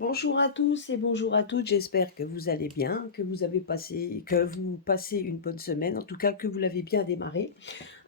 Bonjour à tous et bonjour à toutes, j'espère que vous allez bien, que vous passez une bonne semaine, en tout cas que vous l'avez bien démarré.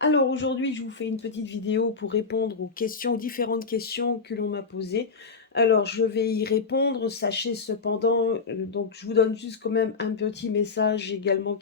Alors aujourd'hui, je vous fais une petite vidéo pour répondre aux questions, aux différentes questions que l'on m'a posées. Alors je vais y répondre, sachez cependant, donc je vous donne juste quand même un petit message également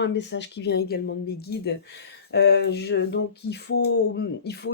un message qui vient également de mes guides. Donc il faut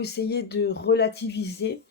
essayer de relativiser.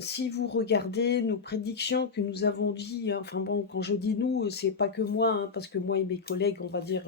Si vous regardez nos prédictions que nous avons dit, hein, enfin bon, quand je dis nous, c'est pas que moi, hein, parce que moi et mes collègues, on va dire,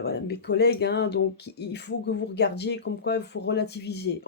voilà, mes collègues, hein, donc il faut que vous regardiez comme quoi il faut relativiser.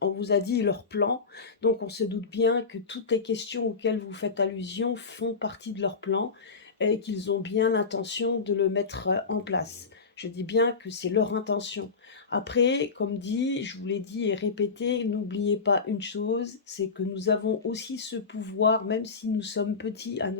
On vous a dit leur plan, donc on se doute bien que toutes les questions auxquelles vous faites allusion font partie de leur plan et qu'ils ont bien l'intention de le mettre en place. Je dis bien que c'est leur intention. Après, comme dit, je vous l'ai dit et répété, n'oubliez pas une chose, c'est que nous avons aussi ce pouvoir, même si nous sommes petits à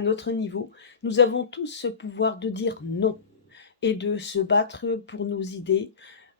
notre niveau, nous avons tous ce pouvoir de dire non et de se battre pour nos idées.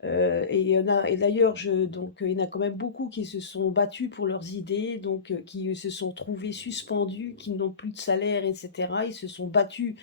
Et d'ailleurs, il y en a quand même beaucoup qui se sont battus pour leurs idées, donc qui se sont trouvés suspendus, qui n'ont plus de salaire, etc. Ils se sont battus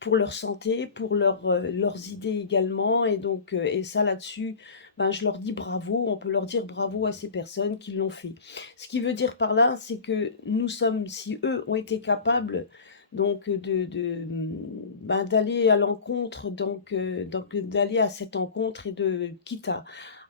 pour leur santé, pour leurs idées également. Et ça là-dessus, ben, je leur dis bravo, on peut leur dire bravo à ces personnes qui l'ont fait. Ce qui veut dire par là, c'est que nous sommes, si eux ont été capables donc ben, d'aller à l'encontre, d'aller à cette encontre et quitte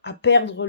à perdre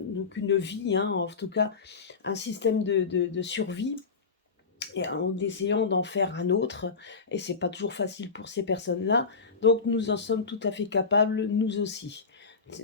donc une vie, hein, en tout cas un système de survie, et en essayant d'en faire un autre, et c'est pas toujours facile pour ces personnes-là, donc nous en sommes tout à fait capables, nous aussi.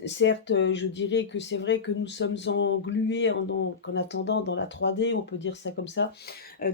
Certes, je dirais que c'est vrai que nous sommes englués en attendant dans la 3D, on peut dire ça comme ça,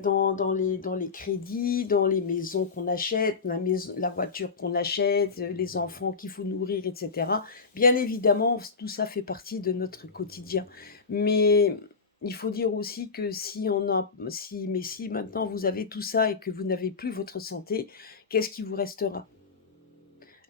dans les crédits, dans les maisons qu'on achète, la voiture qu'on achète, les enfants qu'il faut nourrir, etc. Bien évidemment, tout ça fait partie de notre quotidien. Mais il faut dire aussi que si maintenant vous avez tout ça et que vous n'avez plus votre santé, qu'est-ce qui vous restera?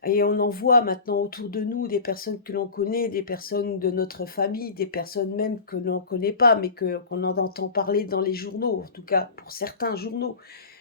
Et on en voit maintenant autour de nous des personnes que l'on connaît, des personnes de notre famille, des personnes même que l'on ne connaît pas, mais qu'on en entend parler dans les journaux, en tout cas pour certains journaux.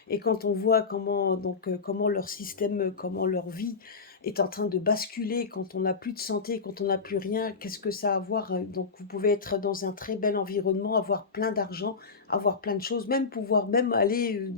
Et quand on voit comment leur système, comment leur vie est en train de basculer, quand on n'a plus de santé, quand on n'a plus rien, qu'est-ce que ça a à voir? Donc vous pouvez être dans un très bel environnement, avoir plein d'argent, avoir plein de choses, même aller,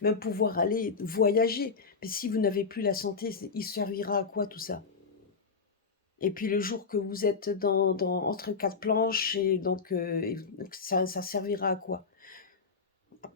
même pouvoir aller voyager. Mais si vous n'avez plus la santé, il servira à quoi tout ça? Et puis le jour que vous êtes entre quatre planches, ça servira à quoi?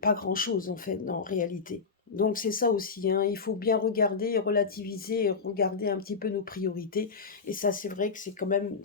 Pas grand-chose en fait, en réalité. Donc c'est ça aussi, hein, il faut bien regarder, relativiser, et regarder un petit peu nos priorités. Et ça, c'est vrai que c'est quand même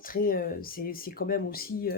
c'est quand même aussi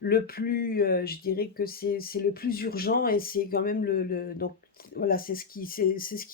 je dirais que c'est le plus urgent, et c'est quand même donc voilà, c'est ce qui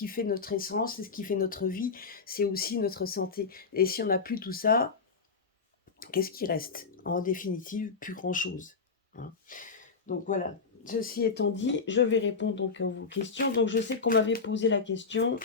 fait notre essence, c'est ce qui fait notre vie, c'est aussi notre santé. Et si on n'a plus tout ça, qu'est-ce qui reste? En définitive, plus grand-chose, hein. Donc voilà. Ceci étant dit, je vais répondre donc à vos questions. Donc je sais qu'on m'avait posé la question.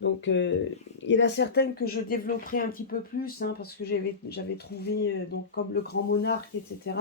Donc il y en a certaines que je développerai un petit peu plus, hein, parce que j'avais trouvé donc comme le grand monarque, etc.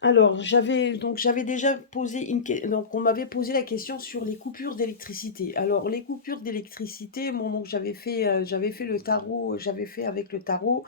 Alors, j'avais déjà donc on m'avait posé la question sur les coupures d'électricité. Alors, les coupures d'électricité, bon, donc j'avais fait le tarot, j'avais fait avec le tarot,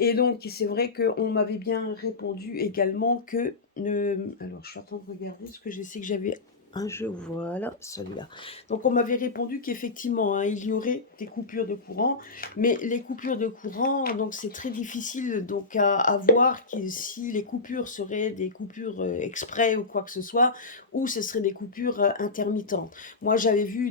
et donc c'est vrai qu'on m'avait bien répondu également que, alors je suis en train de regarder parce que je sais que j'avais un jeu, voilà, celui-là. Donc on m'avait répondu qu'effectivement, hein, il y aurait des coupures de courant, mais les coupures de courant, donc c'est très difficile donc à voir si les coupures seraient des coupures exprès ou quoi que ce soit, ou ce seraient des coupures intermittentes. Moi j'avais vu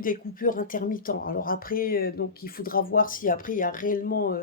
des coupures intermittentes. Alors après, donc il faudra voir si après il y a réellement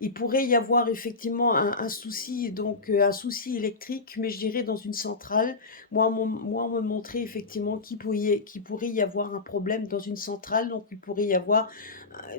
il pourrait y avoir effectivement un souci, un souci électrique, mais je dirais dans une centrale. Moi, on me montrait effectivement qu'il pourrait y avoir un problème dans une centrale, donc il pourrait y avoir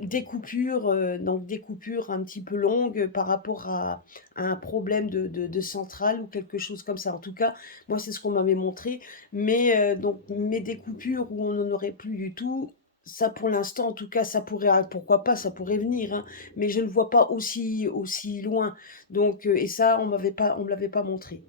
des coupures, donc des coupures un petit peu longues par rapport à un problème de centrale ou quelque chose comme ça. En tout cas, moi, c'est ce qu'on m'avait montré, mais des coupures où on n'en aurait plus du tout. Ça, pour l'instant, en tout cas, ça pourrait, pourquoi pas, ça pourrait venir, hein, mais je ne vois pas aussi loin. Donc, et ça, on me l'avait pas montré.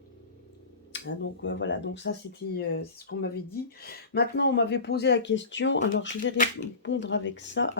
Hein, donc voilà, donc ça c'était c'est ce qu'on m'avait dit. Maintenant, on m'avait posé la question, alors je vais répondre avec ça.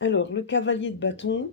Alors le cavalier de bâton.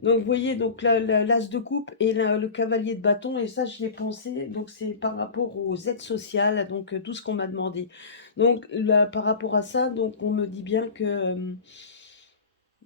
Donc vous voyez, donc l'as de coupe et le cavalier de bâton, et ça j'y ai pensé, donc c'est par rapport aux aides sociales, donc tout ce qu'on m'a demandé. Donc là, par rapport à ça, donc on me dit bien que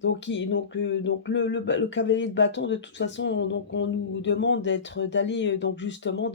donc le cavalier de bâton, de toute façon, donc on nous demande d'aller donc justement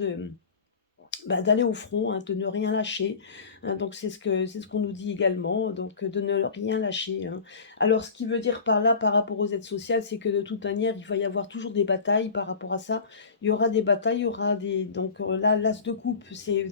d'aller au front, hein, de ne rien lâcher. Hein, donc c'est ce qu'on nous dit également, donc de ne rien lâcher. Hein. Alors ce qui veut dire par là, par rapport aux aides sociales, c'est que de toute manière, il va y avoir toujours des batailles par rapport à ça. Il y aura des batailles, il y aura des. Donc là, l'as de coupe, c'est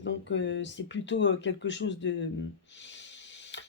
plutôt quelque chose de.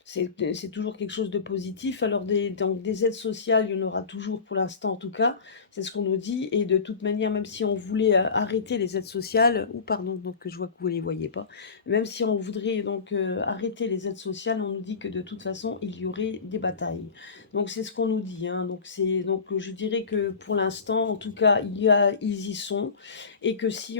C'est toujours quelque chose de positif. Alors, donc des aides sociales, il y en aura toujours pour l'instant, en tout cas. C'est ce qu'on nous dit. Et de toute manière, même si on voulait arrêter les aides sociales, ou pardon, donc je vois que vous ne les voyez pas, même si on voudrait donc arrêter les aides sociales, on nous dit que de toute façon, il y aurait des batailles. Donc, c'est ce qu'on nous dit. Hein. Donc, je dirais que pour l'instant, en tout cas, ils y sont. Et que si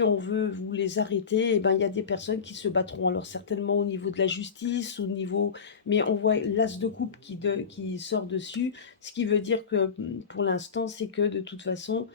on veut vous les arrêter, eh ben, il y a des personnes qui se battront. Alors, certainement au niveau de la justice, au niveau mais on voit l'as de coupe qui sort dessus, ce qui veut dire que pour l'instant, c'est que de toute façon,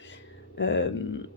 euh,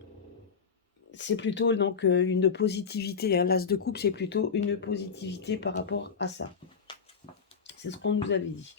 c'est plutôt donc une positivité. Hein. L'as de coupe, c'est plutôt une positivité par rapport à ça. C'est ce qu'on nous avait dit.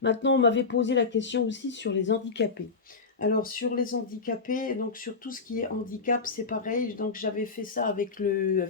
Maintenant, on m'avait posé la question aussi sur les handicapés. Alors, sur les handicapés, donc sur tout ce qui est handicap, c'est pareil. Donc, j'avais fait ça avec le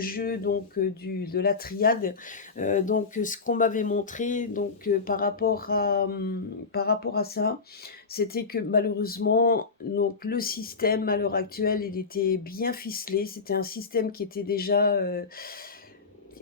jeu donc de la triade. Donc ce qu'on m'avait montré donc par rapport à ça, c'était que malheureusement donc le système à l'heure actuelle il était bien ficelé. C'était un système qui était déjà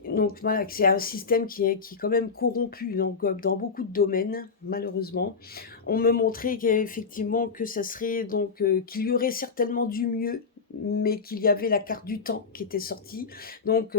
donc voilà, c'est un système qui est quand même corrompu donc, dans beaucoup de domaines, malheureusement. On me montrait qu'effectivement que ça serait donc qu'il y aurait certainement du mieux, mais qu'il y avait la carte du temps qui était sortie. Donc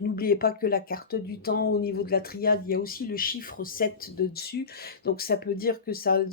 n'oubliez pas que la carte du temps au niveau de la triade, il y a aussi le chiffre 7 de dessus. Donc ça peut dire que ça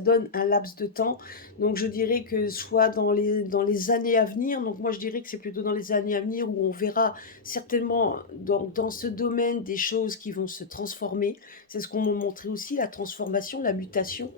donne un laps de temps. Donc je dirais que soit dans les années à venir, donc moi je dirais que c'est plutôt dans les années à venir où on verra certainement dans ce domaine des choses qui vont se transformer. C'est ce qu'on nous montrait aussi, la transformation, la mutation.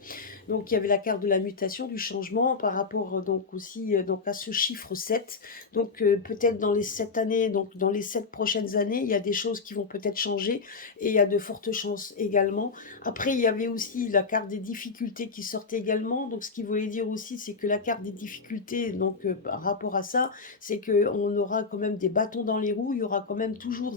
Donc il y avait la carte de la mutation, du changement par rapport donc aussi donc à ce chiffre 7. Donc peut-être dans les 7 années, donc dans les 7 prochaines années, il y a des choses qui vont peut-être changer et il y a de fortes chances également. Après, il y avait aussi la carte des difficultés qui sortait également. Donc ce qui voulait dire aussi, c'est que la carte des difficultés, donc par rapport à ça, c'est qu'on aura quand même des bâtons dans les roues, il y aura quand même toujours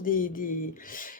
des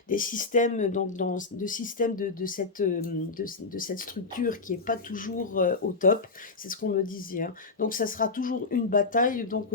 systèmes, donc de systèmes de cette structure qui n'est pas toujours au top. C'est ce qu'on me disait. Hein. Donc ça sera toujours une bataille donc,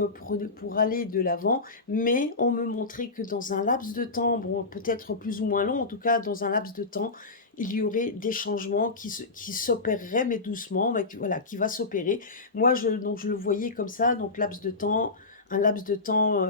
pour aller de l'avant, mais on me montrait que dans un laps de temps, bon, peut-être plus ou moins long, en tout cas dans un laps de temps, il y aurait des changements qui s'opéreraient, mais doucement, mais voilà, qui va s'opérer. Moi, donc, je le voyais comme ça, donc laps de temps, un laps de temps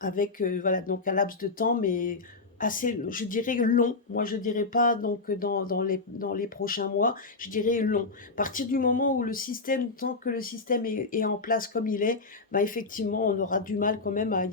avec, voilà, donc un laps de temps, mais assez, je dirais long. Moi, je dirais pas donc dans les prochains mois, je dirais long. À partir du moment où le système, tant que le système est en place comme il est, bah effectivement, on aura du mal quand même à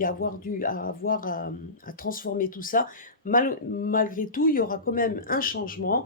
transformer tout ça. Malgré tout, il y aura quand même un changement,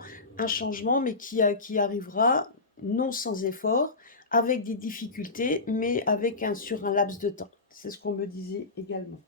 mais qui arrivera non sans effort, avec des difficultés, mais sur un laps de temps. C'est ce qu'on me disait également.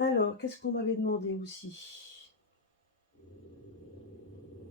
Alors, qu'est-ce qu'on m'avait demandé aussi?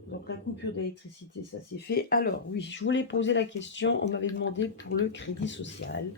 Donc, la coupure d'électricité, ça c'est fait. Alors, oui, je voulais poser la question. On m'avait demandé pour le crédit social,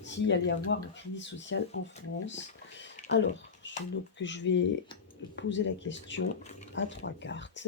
s'il allait y avoir le crédit social en France. Alors, je vais poser la question à 3 cartes.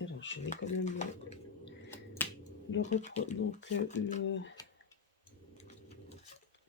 Alors, Alors, je vais quand même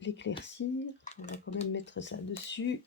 l'éclaircir. On va quand même mettre ça dessus.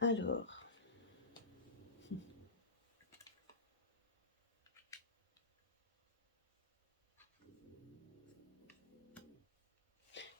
Alors,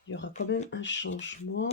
il y aura quand même un changement.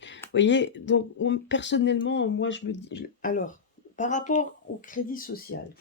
Vous voyez, donc personnellement, moi je me dis, alors, par rapport au crédit social,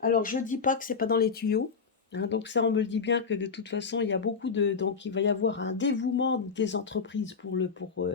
alors je dis pas que c'est pas dans les tuyaux, hein, donc ça on me le dit bien que de toute façon il y a beaucoup donc il va y avoir un dévouement des entreprises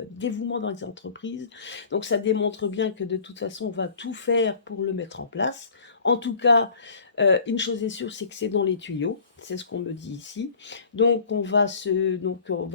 dévouement dans les entreprises, donc ça démontre bien que de toute façon on va tout faire pour le mettre en place. En tout cas, une chose est sûre, c'est que c'est dans les tuyaux, c'est ce qu'on me dit ici. Donc on va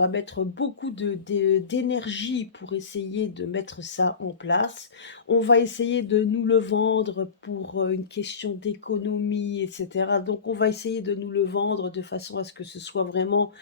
mettre beaucoup d'énergie pour essayer de mettre ça en place. On va essayer de nous le vendre pour une question d'économie, etc. Donc on va essayer de nous le vendre de façon à ce que ce soit vraiment,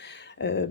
euh,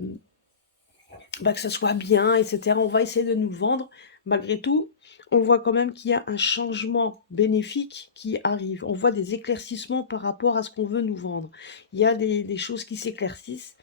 que ce soit bien, etc. On va essayer de nous le vendre. Malgré tout, on voit quand même qu'il y a un changement bénéfique qui arrive. On voit des éclaircissements par rapport à ce qu'on veut nous vendre. Il y a des choses qui s'éclaircissent.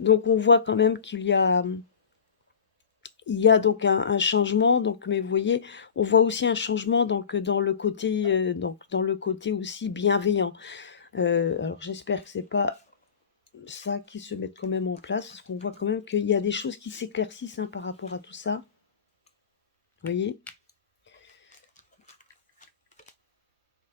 Donc on voit quand même qu'il y a donc un changement, donc, mais vous voyez, on voit aussi un changement donc, dans le côté aussi bienveillant. Alors j'espère que c'est pas ça qui se met quand même en place, parce qu'on voit quand même qu'il y a des choses qui s'éclaircissent, hein, par rapport à tout ça. Vous voyez?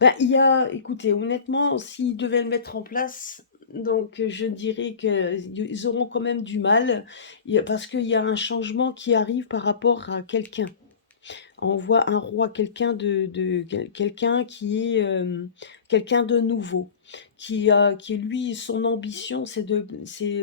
Ben, écoutez, honnêtement, s'ils devaient le mettre en place, donc je dirais qu'ils auront quand même du mal, parce qu'il y a un changement qui arrive par rapport à quelqu'un. On voit un roi, quelqu'un qui est quelqu'un de nouveau, qui lui, son ambition,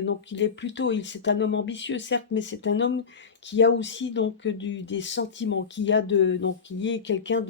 donc il est plutôt, c'est un homme ambitieux certes, mais c'est un homme qui a aussi donc des sentiments, donc qui est quelqu'un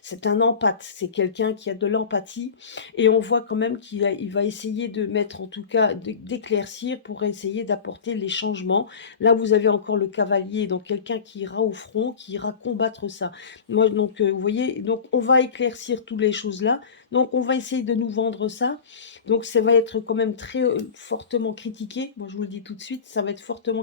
c'est un empathe, c'est quelqu'un qui a de l'empathie, et on voit quand même il va essayer de mettre, en tout cas, d'éclaircir pour essayer d'apporter les changements. Là, vous avez encore le cavalier, donc quelqu'un qui ira au front, qui ira combattre ça. Moi, donc, vous voyez, donc on va éclaircir toutes les choses là, donc on va essayer de nous vendre ça, donc ça va être quand même très fortement critiqué, moi je vous le dis tout de suite, ça va être fortement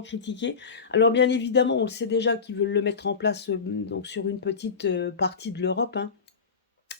critiqué. Alors bien évidemment, on le sait déjà qu'ils veulent le mettre en place donc sur une petite partie de l'Europe, hein.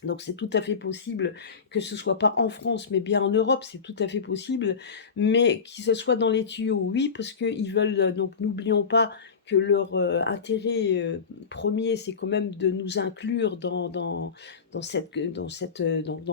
Donc c'est tout à fait possible que ce soit pas en France, mais bien en Europe, c'est tout à fait possible. Mais que ce soit dans les tuyaux, oui, parce qu'ils veulent, donc n'oublions pas que leur intérêt premier, c'est quand même de nous inclure d'en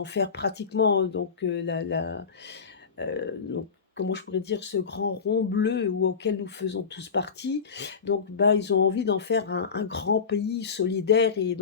faire pratiquement donc, donc, comment je pourrais dire, ce grand rond bleu auquel nous faisons tous partie. Donc, bah, ils ont envie d'en faire un grand pays solidaire et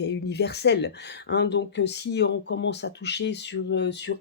universel, hein. Donc, si on commence à toucher sur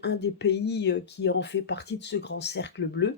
un des pays qui en fait partie de ce grand cercle bleu,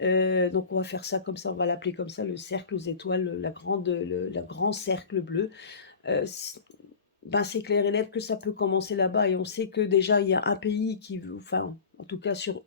donc on va faire ça comme ça, on va l'appeler comme ça, le cercle aux étoiles, la grand cercle bleu. Euh, ben, c'est clair et net que ça peut commencer là-bas, et on sait que déjà il y a un pays enfin, en tout cas sur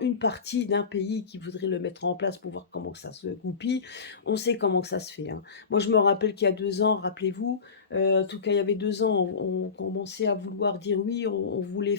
une partie d'un pays qui voudrait le mettre en place pour voir comment que ça se goupille. On sait comment que ça se fait, hein. Moi, je me rappelle qu'il y a 2 ans, rappelez-vous, en tout cas il y avait 2 ans, on commençait à vouloir dire oui, on voulait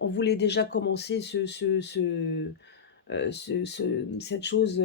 on voulait déjà commencer cette chose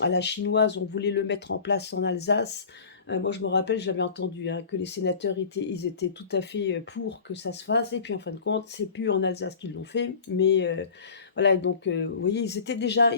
à la chinoise, on voulait le mettre en place en Alsace. Moi, je me rappelle, j'avais entendu, hein, que les sénateurs ils étaient tout à fait pour que ça se fasse. Et puis, en fin de compte, c'est plus en Alsace qu'ils l'ont fait. Mais voilà, donc, vous voyez, ils étaient déjà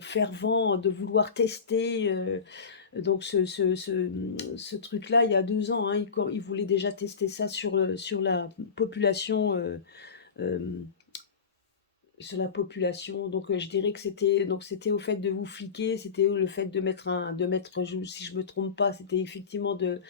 fervents de vouloir tester. Donc, ce truc-là, il y a 2 ans, hein, ils voulaient déjà tester ça sur la population. Euh, sur la population. Donc je dirais que c'était au fait de vous fliquer, c'était le fait si je me trompe pas, c'était effectivement de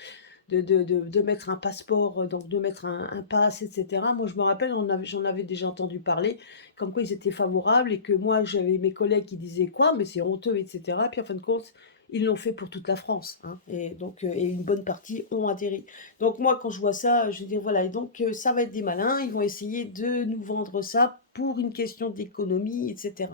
mettre un passeport, donc de mettre un pass, etc. Moi, je me rappelle, j'en avais déjà entendu parler, comme quoi ils étaient favorables, et que moi, j'avais mes collègues qui disaient quoi, mais c'est honteux, etc. Puis en fin de compte, ils l'ont fait pour toute la France, hein, et donc et une bonne partie ont adhéré. Donc moi, quand je vois ça, je dis voilà, et donc ça va être des malins, ils vont essayer de nous vendre ça pour une question d'économie, etc.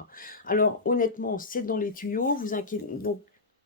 Alors honnêtement, c'est dans les tuyaux, vous inquiétez donc.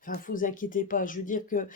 Enfin, vous inquiétez pas, je veux dire que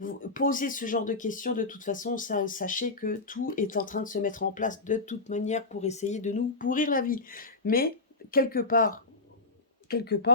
vous posez ce genre de questions, de toute façon, sachez que tout est en train de se mettre en place de toute manière pour essayer de nous pourrir la vie. Mais quelque part,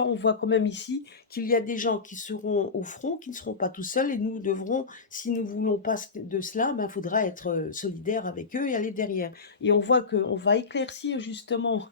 on voit quand même ici qu'il y a des gens qui seront au front, qui ne seront pas tout seuls, et nous devrons, si nous voulons pas de cela, ben, faudra être solidaire avec eux et aller derrière. Et on voit qu'on va éclaircir justement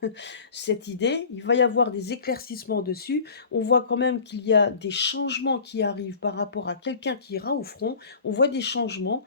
cette idée, il va y avoir des éclaircissements dessus, on voit quand même qu'il y a des changements qui arrivent par rapport à quelqu'un qui ira au front, on voit des changements,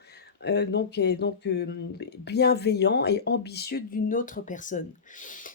bienveillants et ambitieux d'une autre personne.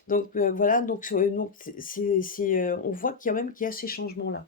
Donc voilà, donc on voit qu'il y a ces changements-là.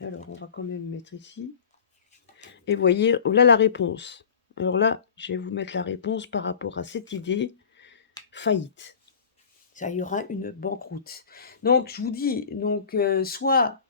Alors, on va quand même mettre ici. Et vous voyez, là la réponse. Alors là, je vais vous mettre la réponse par rapport à cette idée. Faillite. Ça y aura une banqueroute. Donc, je vous dis, soit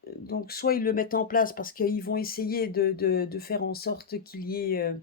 ils le mettent en place parce qu'ils vont essayer de faire en sorte qu'il y ait...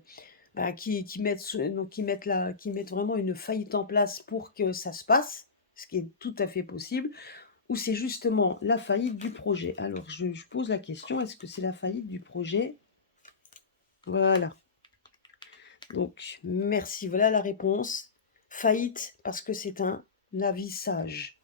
qui mettent vraiment une faillite en place pour que ça se passe, ce qui est tout à fait possible, ou c'est justement la faillite du projet. Alors, je pose la question, est-ce que c'est la faillite du projet? Voilà. Donc, merci. Voilà la réponse. Faillite, parce que c'est un avis sage.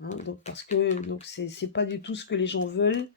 Hein, donc, parce que c'est pas du tout ce que les gens veulent.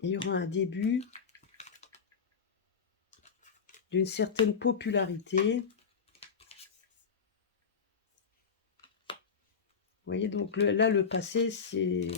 Il y aura un début d'une certaine popularité. Vous voyez, donc là, le passé, c'est...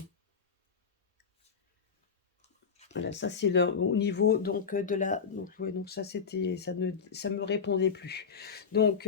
Voilà, ça c'est au niveau donc de la... Donc, ouais, donc ça, c'était... Ça me répondait plus. Donc,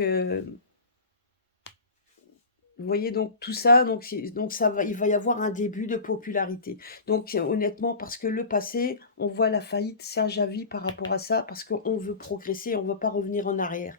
vous voyez, donc tout ça, donc ça va, il va y avoir un début de popularité. Donc honnêtement, parce que le passé, on voit la faillite, ça j'avis par rapport à ça, parce qu'on veut progresser, on ne veut pas revenir en arrière.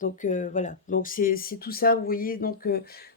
Donc voilà, donc c'est tout ça, vous voyez, donc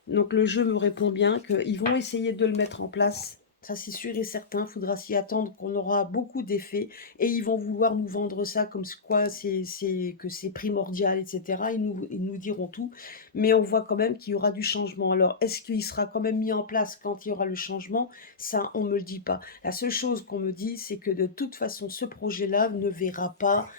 le jeu me répond bien qu'ils vont essayer de le mettre en place, ça c'est sûr et certain, il faudra s'y attendre qu'on aura beaucoup d'effets, et ils vont vouloir nous vendre ça comme quoi que c'est primordial, etc. Ils nous diront tout, mais on voit quand même qu'il y aura du changement. Alors, est-ce qu'il sera quand même mis en place quand il y aura le changement? Ça, on ne me le dit pas. La seule chose qu'on me dit, c'est que de toute façon, ce projet-là ne verra pas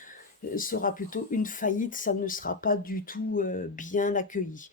sera plutôt une faillite, ça ne sera pas du tout bien accueilli.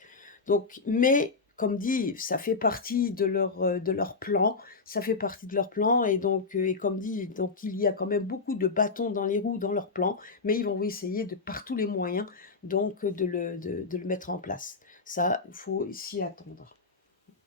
Donc, mais comme dit, ça fait partie de leur plan, ça fait partie de leur plan, et donc, et comme dit, donc il y a quand même beaucoup de bâtons dans les roues dans leur plan, mais ils vont essayer de par tous les moyens donc de le mettre en place. Ça, il faut s'y attendre.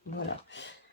Voilà.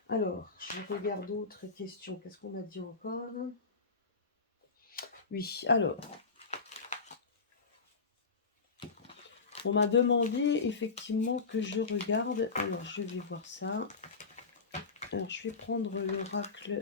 Alors, je regarde d'autres questions. Qu'est-ce qu'on a dit encore? Oui, alors, on m'a demandé effectivement que je regarde. Alors, je vais voir ça. Alors, je vais prendre l'oracle.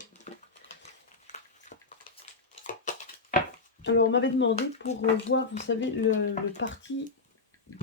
Alors, on m'avait demandé pour voir, vous savez, le parti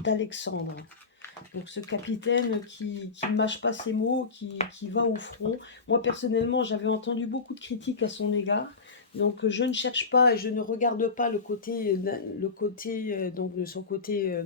d'Alexandre. Donc, ce capitaine qui ne mâche pas ses mots, qui va au front. Moi, personnellement, j'avais entendu beaucoup de critiques à son égard. Donc, je ne cherche pas et je ne regarde pas le côté donc de son côté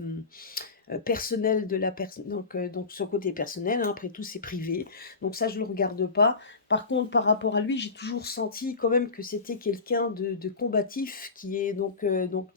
personnel de la personne, donc son côté personnel, hein, après tout c'est privé, donc ça je le regarde pas. Par contre, par rapport à lui, j'ai toujours senti quand même que c'était quelqu'un de combatif, qui est donc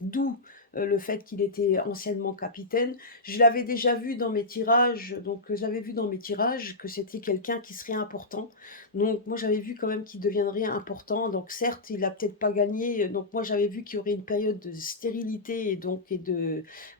d'où le fait qu'il était anciennement capitaine. Je l'avais déjà vu dans mes tirages, donc j'avais vu dans mes tirages que c'était quelqu'un qui serait important. Donc moi j'avais vu quand même qu'il deviendrait important. Donc certes, il a peut-être pas gagné. Donc moi j'avais vu qu'il y aurait une période de stérilité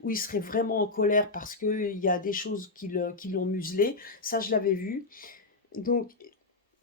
où il serait vraiment en colère parce qu'il y a des choses qui l'ont muselé. Ça, je l'avais vu. Donc,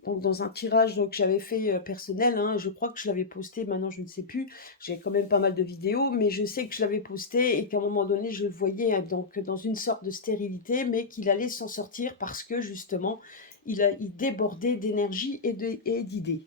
dans un tirage que j'avais fait personnel, hein, je crois que je l'avais posté, maintenant je ne sais plus, j'ai quand même pas mal de vidéos, mais je sais que je l'avais posté et qu'à un moment donné, je le voyais donc dans une sorte de stérilité, mais qu'il allait s'en sortir parce que justement, il débordait d'énergie et d'idées.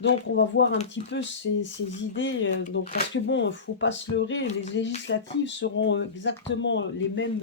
Donc, on va voir un petit peu ces idées. Donc, parce que bon, il ne faut pas se leurrer, les législatives seront exactement les mêmes.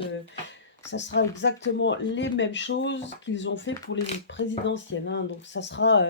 Ça sera exactement les mêmes choses qu'ils ont fait pour les présidentielles. Hein. Donc, ça sera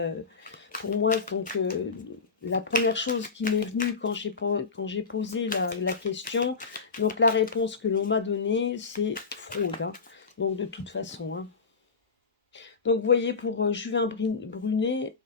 pour moi la première chose qui m'est venue quand j'ai posé la question. Donc, la réponse que l'on m'a donnée, c'est fraude. Hein. Donc, de toute façon. Hein. Donc, vous voyez, pour Juvin Brunet,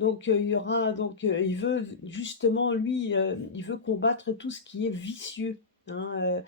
Donc il y aura donc il veut justement lui, il veut combattre tout ce qui est vicieux, hein,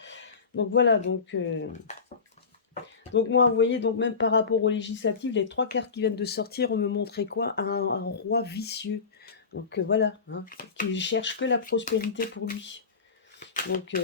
donc voilà, donc moi, vous voyez, donc même par rapport aux législatives, les 3 cartes qui viennent de sortir, on me montrait quoi? Un roi vicieux. Donc voilà, hein, qui cherche que la prospérité pour lui. Donc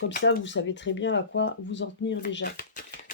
comme ça, vous savez très bien à quoi vous en tenir déjà.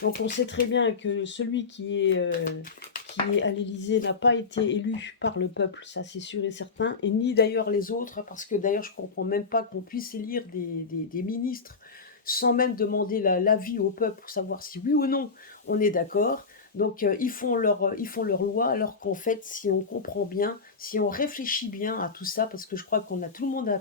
Donc on sait très bien que celui qui est à l'Élysée n'a pas été élu par le peuple, ça c'est sûr et certain, et ni d'ailleurs les autres, parce que d'ailleurs je ne comprends même pas qu'on puisse élire des ministres sans même demander l'avis au peuple pour savoir si oui ou non on est d'accord. Donc ils font leur loi, alors qu'en fait, si on comprend bien, si on réfléchit bien à tout ça, parce que je crois qu'on a tout le monde a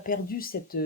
perdu cette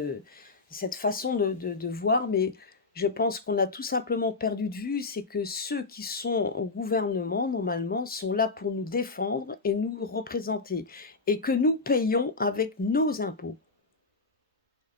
façon de voir, mais je pense qu'on a tout simplement perdu de vue, c'est que ceux qui sont au gouvernement, normalement, sont là pour nous défendre et nous représenter, et que nous payons avec nos impôts.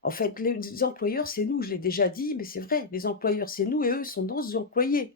En fait, les employeurs, c'est nous, je l'ai déjà dit, mais c'est vrai, les employeurs, c'est nous, et eux sont nos employés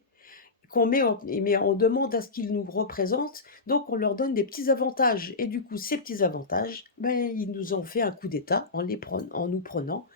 mais on demande à ce qu'ils nous représentent, donc on leur donne des petits avantages. Et du coup, ces petits avantages, ben, ils nous ont fait un coup d'État en nous prenant,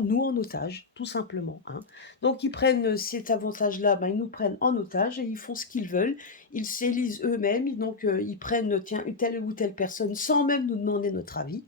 nous, en otage, tout simplement, hein. Donc ils prennent cet avantage-là, ben, ils nous prennent en otage et ils font ce qu'ils veulent. Ils s'élisent eux-mêmes, donc ils prennent tiens, telle ou telle personne sans même nous demander notre avis.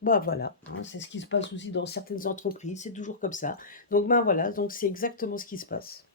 Bah voilà, hein, c'est ce qui se passe aussi dans certaines entreprises, c'est toujours comme ça. Donc ben voilà, donc c'est exactement ce qui se passe.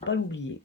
Pas l'oublier.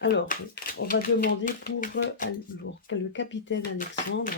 Alors, on va demander pour le capitaine Alexandre.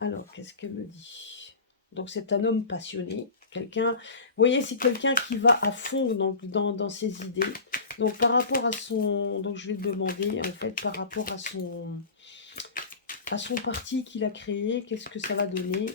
Alors, qu'est-ce qu'elle me dit? Donc, c'est un homme passionné. Quelqu'un, vous voyez, c'est quelqu'un qui va à fond dans ses idées. Donc, par rapport à son... Donc, je vais le demander, en fait, par rapport à son parti qu'il a créé, qu'est-ce que ça va donner?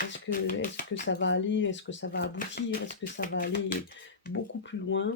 Est-ce que ça va aller? Est-ce que ça va aboutir? Est-ce que ça va aller beaucoup plus loin?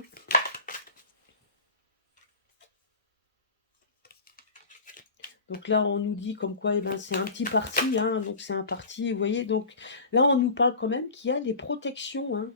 Donc là, on nous dit comme quoi, eh ben, c'est un petit parti, hein, donc c'est un parti, vous voyez, donc là, on nous parle quand même qu'il y a des protections, hein.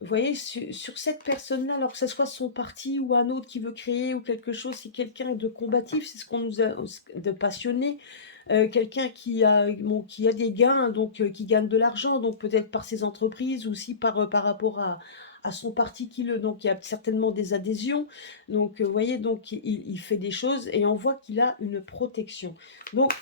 Vous voyez, sur cette personne-là, alors que ce soit son parti ou un autre qui veut créer ou quelque chose, c'est quelqu'un de combatif, c'est ce qu'on nous a, de passionné, quelqu'un bon, qui a des gains, donc qui gagne de l'argent, donc peut-être par ses entreprises ou aussi par rapport à son parti donc il y a certainement des adhésions. Donc vous voyez, donc il fait des choses et on voit qu'il a une protection. Donc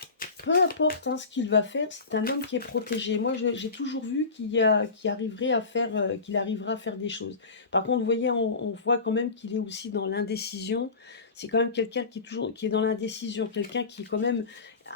peu importe hein, ce qu'il va faire, c'est un homme qui est protégé. Moi, j'ai toujours vu qu'il arrivera à faire des choses. Par contre, vous voyez, on voit quand même qu'il est aussi dans l'indécision. C'est quand même quelqu'un qui est dans l'indécision, quelqu'un qui est quand même,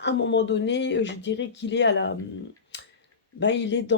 à un moment donné, je dirais qu'il est à la... Bah, il est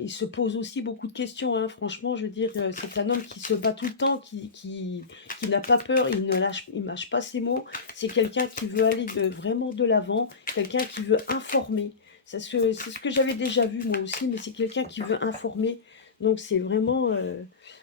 il se pose aussi beaucoup de questions, hein. Franchement, je veux dire, c'est un homme qui se bat tout le temps, qui n'a pas peur, il mâche pas ses mots. C'est quelqu'un qui veut aller vraiment de l'avant, quelqu'un qui veut informer. C'est ce que j'avais déjà vu moi aussi, mais c'est quelqu'un qui veut informer. Donc c'est vraiment...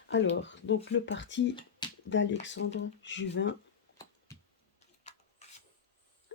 Alors, donc le parti d'Alexandre Juvin.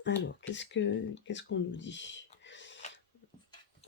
Alors, qu'est-ce qu'on nous dit?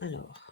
Alors...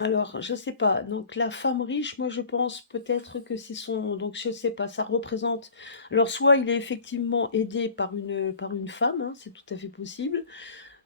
Alors, je sais pas. Donc, la femme riche, moi, je pense peut-être que c'est son... Donc, je sais pas, ça représente... Alors, soit il est effectivement aidé par une femme, hein, c'est tout à fait possible,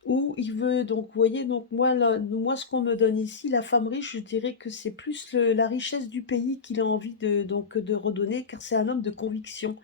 ou il veut... Donc, vous voyez, donc moi, moi ce qu'on me donne ici, la femme riche, je dirais que c'est plus la richesse du pays qu'il a envie de redonner, car c'est un homme de conviction.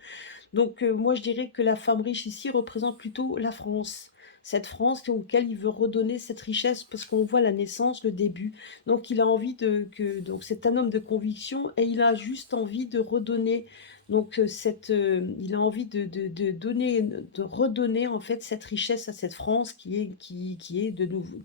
Donc moi je dirais que la femme riche ici représente plutôt la France. Cette France auquel il veut redonner cette richesse parce qu'on voit la naissance, le début. Donc il a envie donc c'est un homme de conviction et il a juste envie de redonner. Donc il a envie de donner, de redonner en fait cette richesse à cette France qui est de nouveau,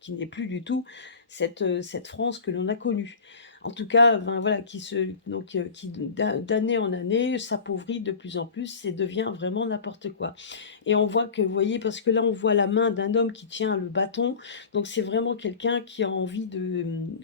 qui n'est plus du tout cette France que l'on a connue. En tout cas, ben, voilà, qui d'année en année s'appauvrit de plus en plus et devient vraiment n'importe quoi. Et on voit que, vous voyez, parce que là on voit la main d'un homme qui tient le bâton, donc c'est vraiment quelqu'un qui a envie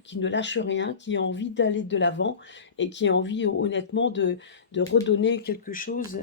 qui ne lâche rien, qui a envie d'aller de l'avant et qui a envie honnêtement de redonner quelque chose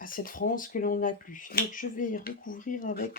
à cette France que l'on n'a plus. Donc je vais recouvrir avec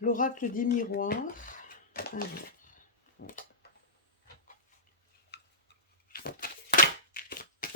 l'oracle des miroirs.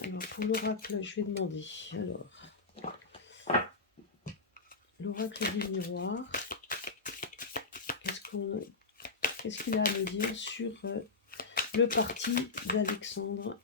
Alors pour l'oracle, je vais demander. Alors, l'oracle des miroirs, qu'est-ce qu'il a à me dire sur le parti d'Alexandre?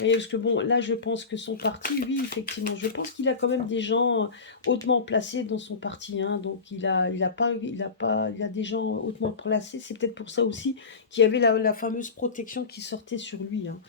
Et parce que bon, là, je pense que son parti, oui, effectivement, je pense qu'il a quand même des gens hautement placés dans son parti, hein, donc il a des gens hautement placés. C'est peut-être pour ça aussi qu'il y avait la fameuse protection qui sortait sur lui, hein.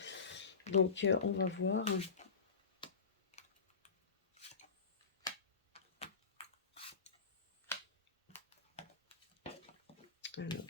Donc, on va voir. Alors,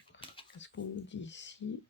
qu'est-ce qu'on nous dit ici?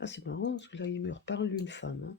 Ah, c'est marrant, parce que là, il me reparle d'une femme, hein.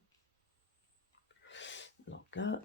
Donc là,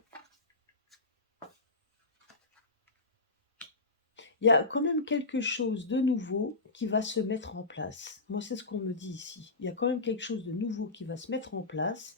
il y a quand même quelque chose de nouveau qui va se mettre en place. Moi, c'est ce qu'on me dit ici. Il y a quand même quelque chose de nouveau qui va se mettre en place.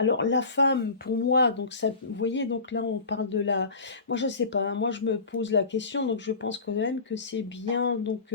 Alors la femme, pour moi, donc ça, vous voyez, donc là on parle de la, moi je sais pas, hein, moi je me pose la question, donc je pense quand même que c'est bien, donc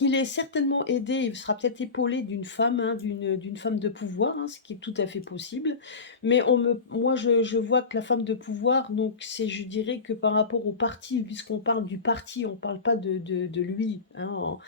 il est certainement aidé, il sera peut-être épaulé d'une femme, hein, d'une femme de pouvoir, hein, ce qui est tout à fait possible, mais moi je vois que la femme de pouvoir, donc c'est, je dirais que par rapport au parti, puisqu'on parle du parti, on parle pas de lui, hein,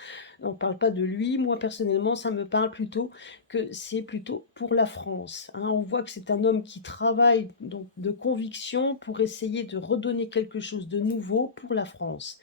on parle pas de lui, moi personnellement ça me parle plutôt que c'est plutôt pour la France, hein. On voit que c'est un homme qui travaille donc de conviction pour essayer de redonner quelque chose de nouveau pour la France.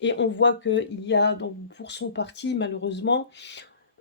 Et on voit qu'il y a donc pour son parti, malheureusement,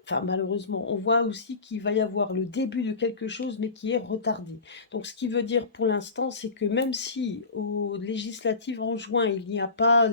enfin malheureusement, on voit aussi qu'il va y avoir le début de quelque chose, mais qui est retardé. Donc ce qui veut dire pour l'instant, c'est que même si aux législatives en juin, il n'y a pas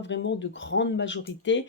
vraiment de grande majorité,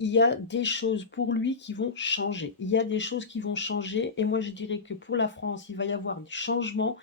il y a des choses pour lui qui vont changer. Il y a des choses qui vont changer et moi je dirais que pour la France, il va y avoir des changements,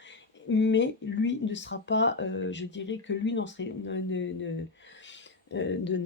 mais lui ne sera pas, je dirais que lui ne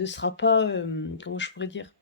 sera pas, comment je pourrais dire,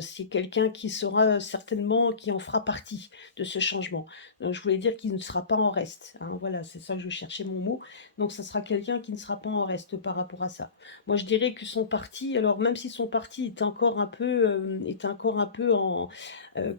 c'est quelqu'un qui sera certainement, qui en fera partie de ce changement. Je voulais dire qu'il ne sera pas en reste, hein, voilà, c'est ça que je cherchais mon mot. Donc ça sera quelqu'un qui ne sera pas en reste par rapport à ça. Moi je dirais que son parti, alors même si son parti est encore un peu en,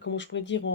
comment je pourrais dire,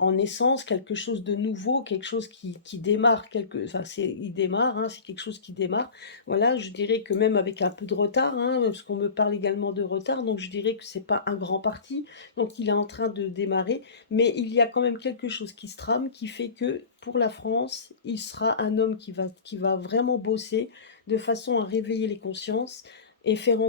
en essence, quelque chose de nouveau, quelque chose qui démarre, enfin il démarre, hein, c'est quelque chose qui démarre. Voilà, je dirais que même avec un peu de retard, hein, parce qu'on me parle également de retard, donc je dirais que c'est pas un grand parti, donc il est en train de démarrer, mais il y a quand même quelque chose qui se trame, qui fait que pour la France, il sera un homme qui va vraiment bosser de façon à réveiller les consciences et faire en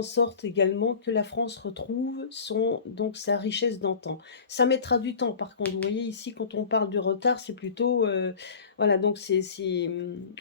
sorte également que la France retrouve donc sa richesse d'antan. Ça mettra du temps, par contre. Vous voyez, ici, quand on parle de retard, c'est plutôt... voilà, donc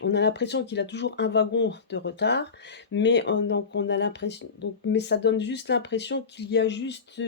on a l'impression qu'il a toujours un wagon de retard, mais donc on a l'impression... Mais ça donne juste l'impression il y a juste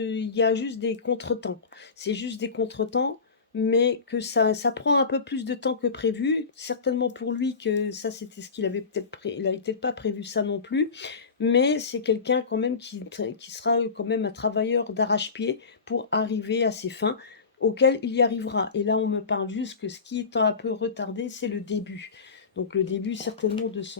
des contretemps. C'est juste des contretemps, mais que ça prend un peu plus de temps que prévu. Certainement pour lui que ça, c'était ce qu'il avait il n'avait peut-être pas prévu ça non plus, mais c'est quelqu'un quand même qui sera quand même un travailleur d'arrache-pied pour arriver à ses fins, auxquelles il y arrivera. Et là, on me parle juste que ce qui est un peu retardé, c'est le début. Donc le début certainement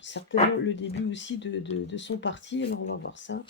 certainement le début aussi de son parti. Alors on va voir ça.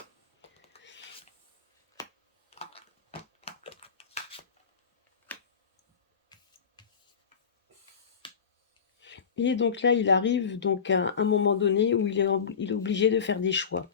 Et donc là, il arrive donc à un moment donné où il est obligé de faire des choix.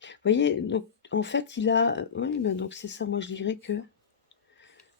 Vous voyez, donc en fait, oui, ben donc c'est ça, moi je dirais que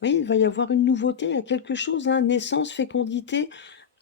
oui, il va y avoir une nouveauté, il y a quelque chose, hein, naissance, fécondité,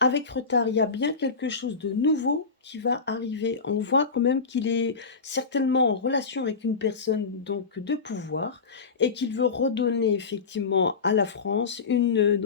avec retard. Il y a bien quelque chose de nouveau qui va arriver. On voit quand même qu'il est certainement en relation avec une personne donc de pouvoir et qu'il veut redonner effectivement à la France une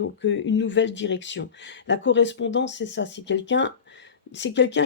nouvelle direction. La correspondance, c'est ça, c'est quelqu'un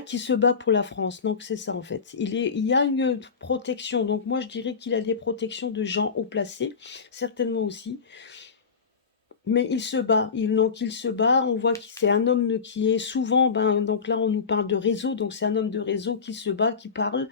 qui se bat pour la France, donc c'est ça en fait. Il y a une protection, donc moi je dirais qu'il a des protections de gens haut placés, certainement aussi. Mais il se bat, donc il se bat, on voit que c'est un homme qui est souvent, ben, donc là on nous parle de réseau, donc c'est un homme de réseau qui se bat, qui parle,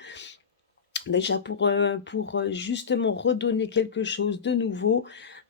déjà pour justement redonner quelque chose de nouveau,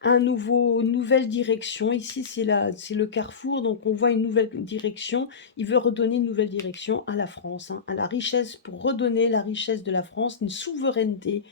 une nouvelle direction. Ici c'est le carrefour, donc on voit une nouvelle direction, il veut redonner une nouvelle direction à la France, hein, à la richesse, pour redonner la richesse de la France, une souveraineté.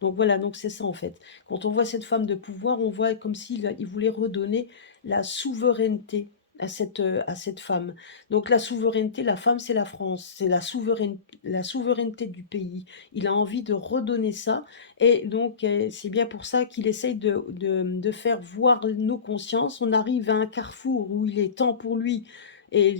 Donc voilà, donc c'est ça en fait. Quand on voit cette femme de pouvoir, on voit comme il voulait redonner la souveraineté à cette femme. Donc la souveraineté, la femme, c'est la France, c'est la souveraineté du pays. Il a envie de redonner ça, et donc c'est bien pour ça qu'il essaye de faire voir nos consciences. On arrive à un carrefour où il est temps pour lui, et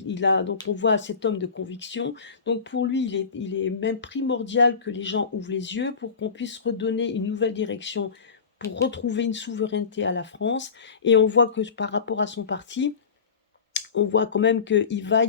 donc on voit cet homme de conviction. Donc pour lui, il est même primordial que les gens ouvrent les yeux pour qu'on puisse redonner une nouvelle direction, pour retrouver une souveraineté à la France. Et on voit que par rapport à son parti, on voit quand même il va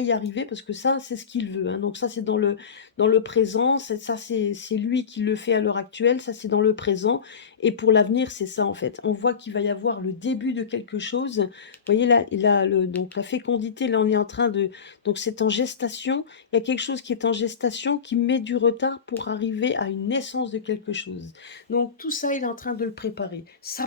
y arriver, parce que ça, c'est ce qu'il veut, hein. Donc ça, c'est dans le présent, ça, c'est lui qui le fait à l'heure actuelle, ça, c'est dans le présent. Et pour l'avenir, c'est ça, en fait. On voit qu'il va y avoir le début de quelque chose. Vous voyez là, donc la fécondité, là, on est en train de... Donc c'est en gestation. Il y a quelque chose qui est en gestation, qui met du retard pour arriver à une naissance de quelque chose. Donc tout ça, il est en train de le préparer. Ça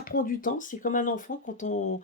prend du temps, c'est comme un enfant quand on...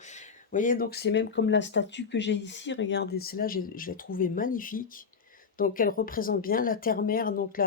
Vous voyez, donc c'est même comme la statue que j'ai ici, regardez, celle-là, je l'ai trouvée magnifique. Donc elle représente bien la terre-mère, donc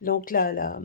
donc la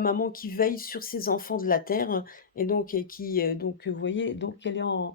maman qui veille sur ses enfants de la terre, et donc et qui, donc vous voyez, donc elle est en...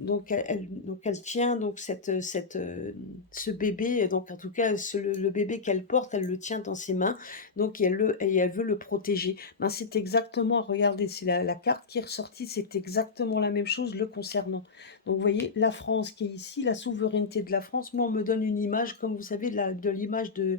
Donc elle tient donc ce bébé, et donc en tout cas le bébé qu'elle porte, elle le tient dans ses mains, donc et elle veut le protéger. Ben, c'est exactement, regardez, c'est la carte qui est ressortie, c'est exactement la même chose le concernant. Donc vous voyez, la France qui est ici, la souveraineté de la France, moi on me donne une image, comme vous savez, de l'image de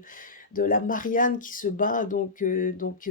la Marianne qui se bat,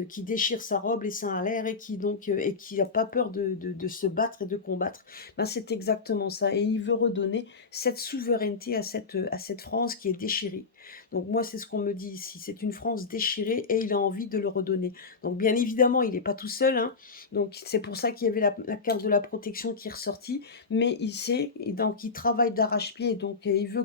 qui déchire sa robe, les seins à l'air, et qui n'a pas peur de se battre et de combattre. Ben, c'est exactement ça. Et il veut redonner cette souveraineté à cette France qui est déchirée. Donc moi, c'est ce qu'on me dit ici. C'est une France déchirée, et il a envie de le redonner. Donc bien évidemment, il n'est pas tout seul, hein. Donc c'est pour ça qu'il y avait la carte de la protection qui est ressortie. Mais il sait, et donc il travaille d'arrache-pied. Donc il veut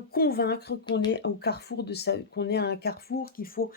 convaincre qu'on est au carrefour qu'on est à un carrefour, qu'il faut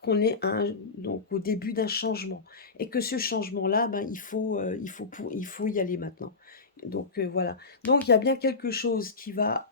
qu'on est donc au début d'un changement, et que ce changement-là, ben, il faut y aller maintenant. Donc voilà. Donc il y a bien quelque chose qui va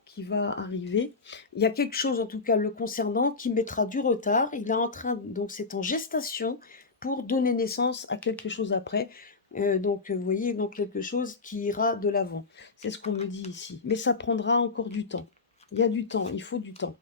arriver. Il y a quelque chose, en tout cas le concernant, qui mettra du retard. Il est en train, donc c'est en gestation pour donner naissance à quelque chose après. Vous voyez, donc quelque chose qui ira de l'avant. C'est ce qu'on me dit ici. Mais ça prendra encore du temps. Il y a du temps, il faut du temps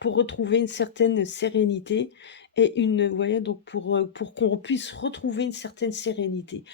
pour retrouver une certaine sérénité, et vous voyez, donc pour qu'on puisse retrouver une certaine sérénité.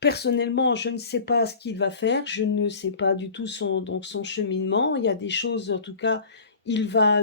Personnellement, je ne sais pas ce qu'il va faire, je ne sais pas du tout son cheminement. Il y a des choses, en tout cas,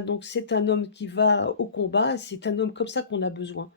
donc c'est un homme qui va au combat, c'est un homme comme ça qu'on a besoin.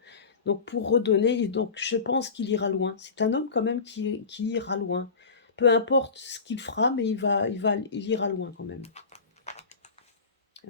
Donc pour redonner, et donc je pense qu'il ira loin. C'est un homme quand même qui ira loin. Peu importe ce qu'il fera, mais il ira loin quand même.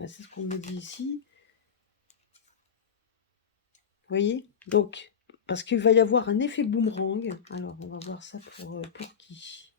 C'est ce qu'on me dit ici. Vous voyez? Donc, parce qu'il va y avoir un effet boomerang. Alors, on va voir ça pour qui?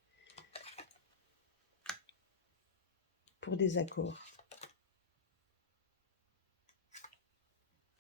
Pour des accords.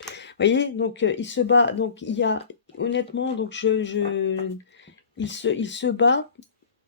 Vous voyez? Donc, il se bat. Donc, il y a, honnêtement, donc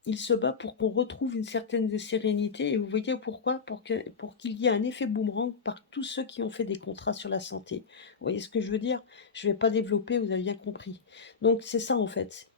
il se bat pour qu'on retrouve une certaine sérénité. Et vous voyez pourquoi? Pour qu'il y ait un effet boomerang par tous ceux qui ont fait des contrats sur la santé. Vous voyez ce que je veux dire? Je ne vais pas développer, vous avez bien compris. Donc, c'est ça, en fait.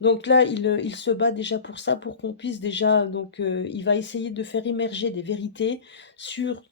Donc là, il se bat déjà pour ça, pour qu'on puisse déjà, il va essayer de faire émerger des vérités sur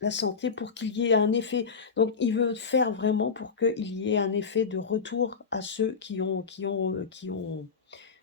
la santé, pour qu'il y ait un effet. Donc il veut faire vraiment pour qu'il y ait un effet de retour à ceux qui ont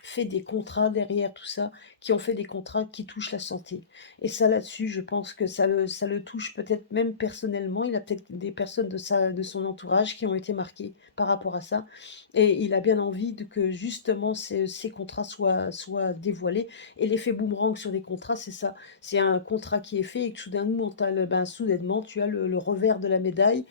fait des contrats derrière tout ça, qui ont fait des contrats qui touchent la santé. Et ça, là-dessus, je pense que ça le touche peut-être même personnellement. Il a peut-être des personnes de son entourage qui ont été marquées par rapport à ça. Et il a bien envie que justement ces contrats soient dévoilés. Et l'effet boomerang sur des contrats, c'est ça. C'est un contrat qui est fait et que soudainement, soudainement tu as le revers de la médaille,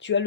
tu as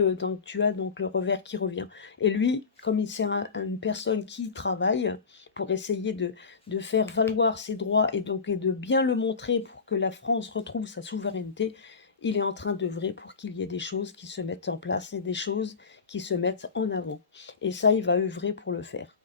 donc le revers qui revient. Et lui, comme c'est une personne qui travaille pour essayer de faire valoir ses droits et donc et de bien le montrer pour que la France retrouve sa souveraineté, il est en train d'œuvrer pour qu'il y ait des choses qui se mettent en place et des choses qui se mettent en avant. Et ça, il va œuvrer pour le faire.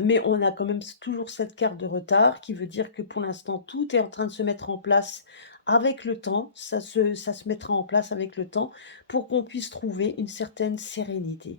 Mais on a quand même toujours cette carte de retard qui veut dire que pour l'instant, tout est en train de se mettre en place avec le temps. Ça se mettra en place avec le temps pour qu'on puisse trouver une certaine sérénité.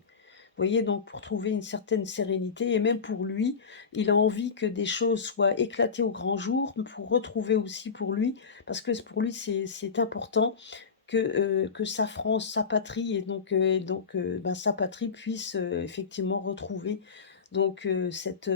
Vous voyez, donc pour trouver une certaine sérénité, et même pour lui, il a envie que des choses soient éclatées au grand jour, pour retrouver aussi pour lui, parce que pour lui, c'est important que sa France, sa patrie, et donc sa patrie puisse effectivement retrouver donc cette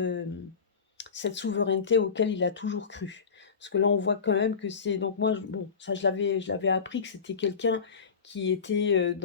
souveraineté auquel il a toujours cru. Parce que là, on voit quand même que c'est... Donc moi, bon, ça, je l'avais appris que c'était quelqu'un qui était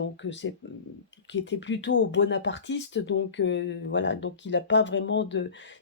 qui était plutôt bonapartiste, donc voilà, donc il n'a pas vraiment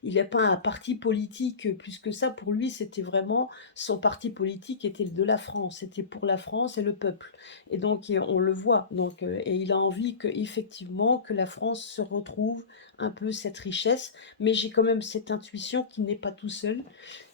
il n'a pas un parti politique plus que ça. Pour lui, c'était vraiment son parti politique était de la France, c'était pour la France et le peuple. Et donc on le voit, donc et il a envie que effectivement que la France se retrouve un peu cette richesse, mais j'ai quand même cette intuition qu'il n'est pas tout seul.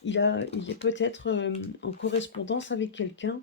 Il est peut-être en correspondance avec quelqu'un.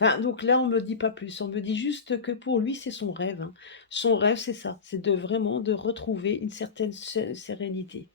Enfin, donc là, on me dit pas plus. On me dit juste que pour lui, c'est son rêve, hein. Son rêve, c'est ça, c'est de vraiment de retrouver une certaine sérénité.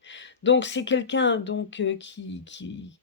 Donc c'est quelqu'un donc qui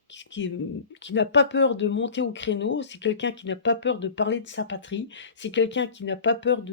n'a pas peur de monter au créneau. C'est quelqu'un qui n'a pas peur de parler de sa patrie. C'est quelqu'un qui n'a pas peur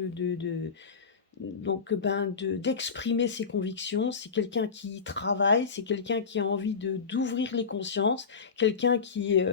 d'exprimer ses convictions. C'est quelqu'un qui travaille, c'est quelqu'un qui a envie d'ouvrir les consciences, quelqu'un qui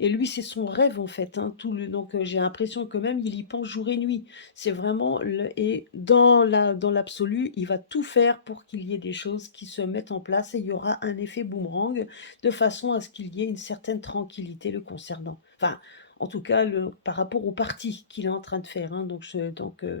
et lui c'est son rêve en fait, hein, donc j'ai l'impression que même il y pense jour et nuit. C'est vraiment et dans l'absolu, il va tout faire pour qu'il y ait des choses qui se mettent en place et il y aura un effet boomerang de façon à ce qu'il y ait une certaine tranquillité le concernant. Enfin, en tout cas, par rapport au parti qu'il est en train de faire, hein,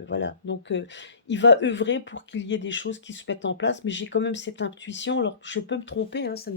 voilà. Donc, il va œuvrer pour qu'il y ait des choses qui se mettent en place, mais j'ai quand même cette intuition. Alors, je peux me tromper, hein, ça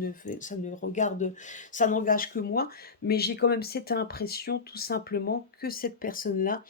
n'engage que moi, mais j'ai quand même cette impression, tout simplement, que cette personne-là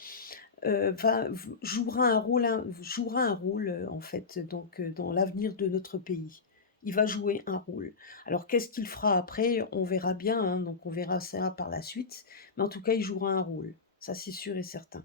jouera un rôle, en fait, dans l'avenir de notre pays. Il va jouer un rôle. Alors, qu'est-ce qu'il fera après? On verra bien, hein, donc on verra ça par la suite. Mais en tout cas, il jouera un rôle. Ça, c'est sûr et certain.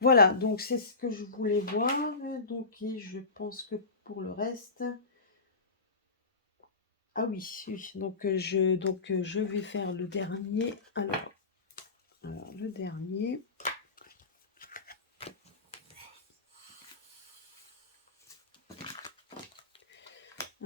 Voilà, donc c'est ce que je voulais voir. Donc, et je pense que pour le reste... Ah oui, oui. Donc, je vais faire le dernier. Alors le dernier.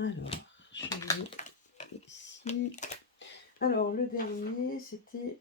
Alors, je vais ici. Alors, le dernier, c'était...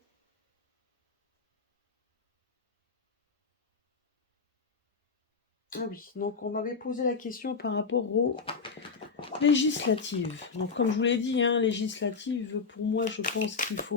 Ah oui, donc on m'avait posé la question par rapport aux législatives. Donc, comme je vous l'ai dit, hein, législatives, pour moi, je pense qu'il faut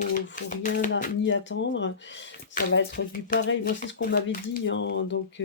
rien ni attendre. Ça va être du pareil. Moi, c'est ce qu'on m'avait dit, hein, donc,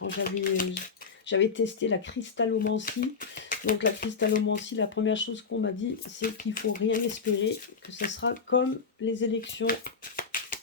quand j'avais testé la cristallomancie. Donc, la cristallomancie, la première chose qu'on m'a dit, c'est qu'il faut rien espérer, que ça sera comme les élections.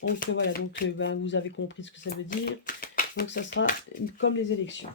Donc, voilà, donc, vous avez compris ce que ça veut dire. Donc, ça sera comme les élections.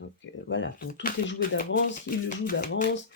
Donc voilà, donc tout est joué d'avance, ils le jouent d'avance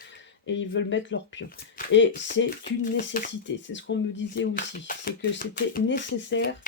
et ils veulent mettre leur pion. Et c'est une nécessité, c'est ce qu'on me disait aussi, c'est que c'était nécessaire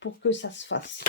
pour que ça se fasse.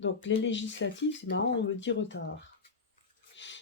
Donc les législatives, c'est marrant, on me dit retard.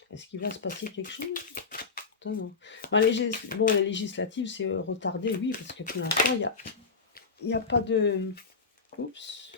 Est-ce qu'il va se passer quelque chose? Non. Bon, les législatives, c'est retardé, oui, parce que pour l'instant, il n'y a pas de... Oups.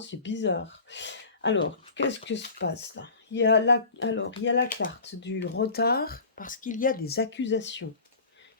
C'est bizarre. Alors, qu'est-ce que se passe là? Il y a la carte du retard parce qu'il y a des accusations.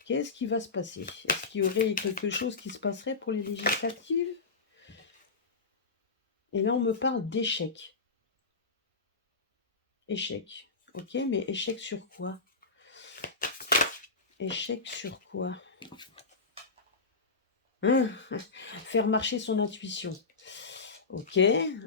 Qu'est-ce qui va se passer? Est-ce qu'il y aurait quelque chose qui se passerait pour les législatives? Et là, on me parle d'échec. Échec. Ok, mais échec sur quoi? Échec sur quoi? Hein? Faire marcher son intuition. Ok,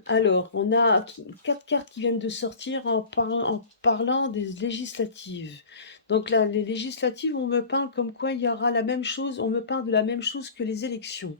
alors on a 4 cartes qui viennent de sortir en parlant des législatives. Donc là, les législatives, on me parle comme quoi il y aura la même chose, on me parle de la même chose que les élections.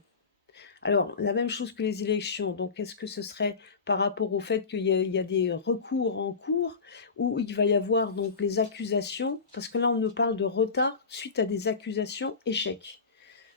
Alors, la même chose que les élections, donc est-ce que ce serait par rapport au fait qu'il y a des recours en cours, ou il va y avoir donc les accusations, parce que là on nous parle de retard suite à des accusations, échec.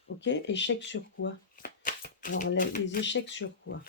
Ok, échec sur quoi? Alors, les échecs sur quoi?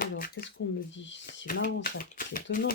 Alors, qu'est-ce qu'on me dit? C'est marrant ça, c'est étonnant.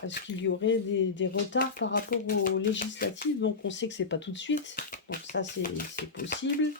Parce qu'il y aurait des retards par rapport aux législatives, donc on sait que c'est pas tout de suite, donc ça c'est possible.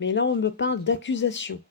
Mais là, on me parle d'accusation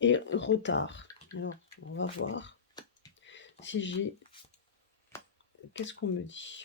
et retard. Alors, on va voir si j'ai... Qu'est-ce qu'on me dit?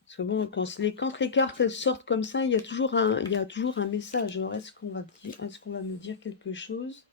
Parce que bon, quand les cartes elles sortent comme ça, il y a toujours un message. Alors, est-ce qu'on va me dire quelque chose?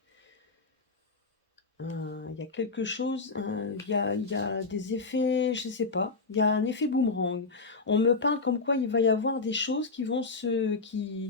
Il y a quelque chose, il y a des effets, je ne sais pas, il y a un effet boomerang. On me parle comme quoi il va y avoir des choses qui vont vous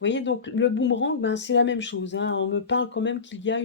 voyez, donc le boomerang, ben, c'est la même chose, hein. On me parle quand même il y a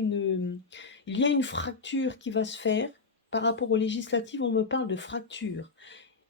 une fracture qui va se faire. Par rapport aux législatives, on me parle de fracture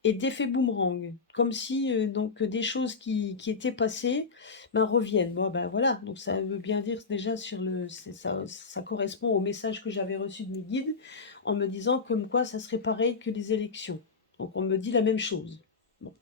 et d'effet boomerang, comme si donc des choses qui étaient passées ben, reviennent. Bon, ben voilà, donc ça veut bien dire déjà ça correspond au message que j'avais reçu de mes guides en me disant comme quoi ça serait pareil que les élections. Donc on me dit la même chose. Bon.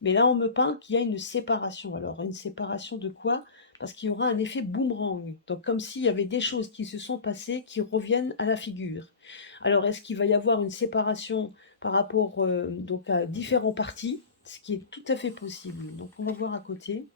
Mais là, on me parle qu'il y a une séparation. Alors, une séparation de quoi? Parce qu'il y aura un effet boomerang. Donc, comme s'il y avait des choses qui se sont passées qui reviennent à la figure. Alors, est-ce qu'il va y avoir une séparation par rapport donc à différents partis? Ce qui est tout à fait possible. Donc, on va voir à côté.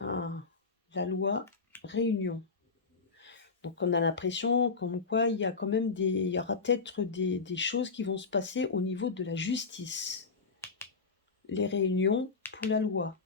Ah, la loi réunion. Donc, on a l'impression comme quoi il y a quand même il y aura peut-être des choses qui vont se passer au niveau de la justice. Les réunions pour la loi.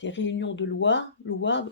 Des réunions de loi,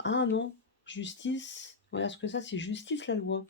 ah non, justice, voilà ce que ça c'est justice la loi.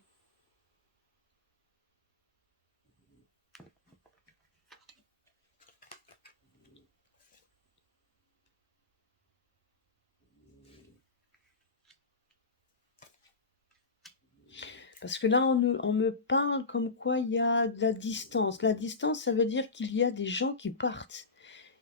Parce que là on me parle comme quoi il y a de la distance. La distance ça veut dire qu'il y a des gens qui partent.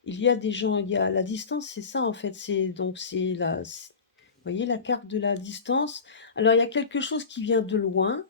Il y a des gens, il y a la distance, c'est ça en fait, vous voyez la carte de la distance. Alors il y a quelque chose qui vient de loin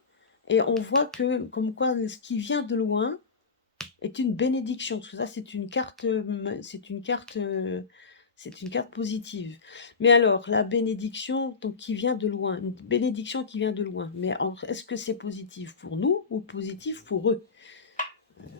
et on voit que comme quoi ce qui vient de loin est une bénédiction, parce que ça c'est une carte positive. Mais alors la bénédiction donc qui vient de loin, une bénédiction qui vient de loin, mais est-ce que c'est positif pour nous ou positif pour eux?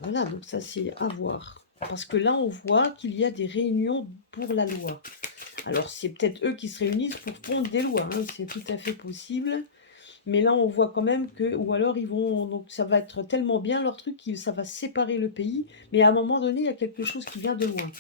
Voilà, donc ça c'est à voir. Parce que là on voit qu'il y a des réunions pour la loi. Alors c'est peut-être eux qui se réunissent pour prendre des lois, hein, c'est tout à fait possible. Mais là, on voit quand même que, ou alors ils vont, donc ça va être tellement bien leur truc, ça va séparer le pays. Mais à un moment donné, il y a quelque chose qui vient de loin.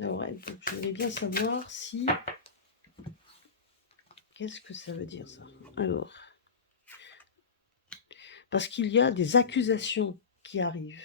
Alors, donc, je voudrais bien savoir si, qu'est-ce que ça veut dire ça? Alors, parce qu'il y a des accusations qui arrivent.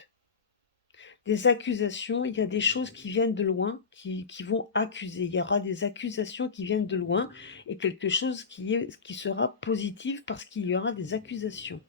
Des accusations, il y a des choses qui viennent de loin, qui vont accuser. Il y aura des accusations qui viennent de loin et quelque chose qui sera positif parce qu'il y aura des accusations.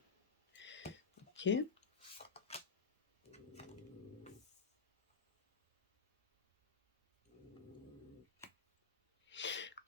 Ok.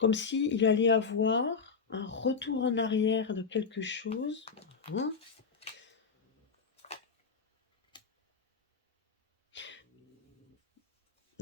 Comme s'il allait avoir un retour en arrière de quelque chose. Hein.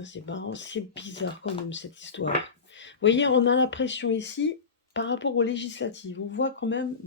C'est marrant, c'est bizarre quand même cette histoire. Vous voyez, on a l'impression ici, par rapport aux législatives, on voit quand même,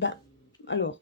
alors,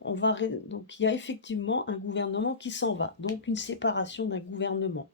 donc il y a effectivement un gouvernement qui s'en va, donc une séparation d'un gouvernement.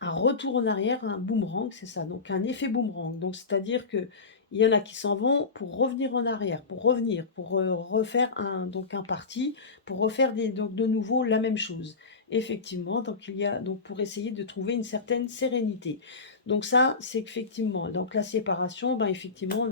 Un retour en arrière, un boomerang, c'est ça, donc un effet boomerang. Donc c'est-à-dire que il y en a qui s'en vont pour revenir en arrière, pour revenir, pour refaire donc un parti, pour refaire donc de nouveau la même chose. Effectivement, donc il y a donc pour essayer de trouver une certaine sérénité. Donc ça, c'est effectivement, donc la séparation, ben effectivement,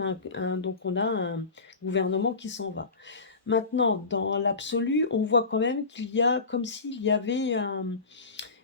donc on a un gouvernement qui s'en va. Maintenant, dans l'absolu, on voit quand même qu'il y a comme s'il y avait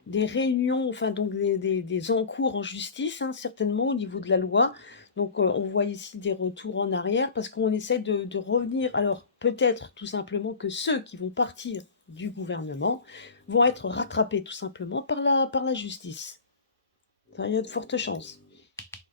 des réunions, enfin donc des encours en justice, hein, certainement au niveau de la loi. Donc on voit ici des retours en arrière parce qu'on essaie de revenir. Alors peut-être tout simplement que ceux qui vont partir du gouvernement vont être rattrapés tout simplement par la justice. Enfin, il y a de fortes chances.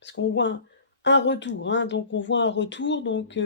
Parce qu'on voit un retour, hein, donc on voit un retour, donc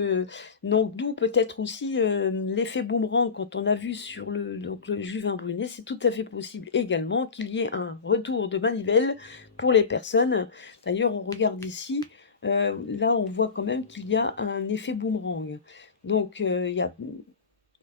d'où peut-être aussi l'effet boomerang quand on a vu sur donc le Juvin Brunet, c'est tout à fait possible également qu'il y ait un retour de manivelle pour les personnes. D'ailleurs, on regarde ici, là on voit quand même qu'il y a un effet boomerang. Donc il y a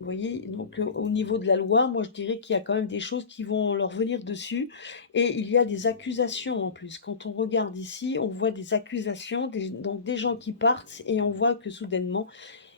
vous voyez, donc au niveau de la loi, moi je dirais qu'il y a quand même des choses qui vont leur venir dessus. Et il y a des accusations en plus. Quand on regarde ici, on voit des accusations, donc des gens qui partent, et on voit que soudainement,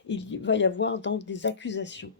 il va y avoir donc des accusations.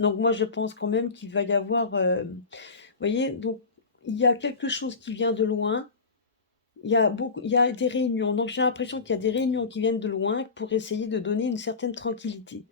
Donc moi je pense quand même qu'il va y avoir, vous voyez, donc il y a quelque chose qui vient de loin. Il y a des réunions. Donc j'ai l'impression qu'il y a des réunions qui viennent de loin pour essayer de donner une certaine tranquillité.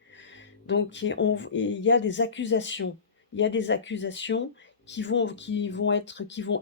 Donc, il y a des accusations. Il y a des accusations qui vont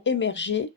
émerger.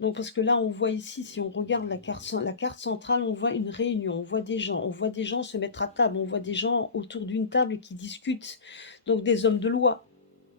Donc, parce que là, on voit ici, si on regarde la carte centrale, on voit une réunion, on voit des gens se mettre à table, on voit des gens autour d'une table qui discutent. Donc, des hommes de loi.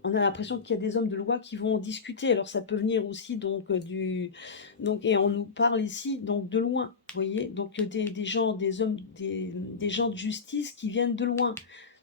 On a l'impression qu'il y a des hommes de loi qui vont discuter. Alors, ça peut venir aussi et on nous parle ici donc de loin. Vous voyez, donc des gens, des gens de justice qui viennent de loin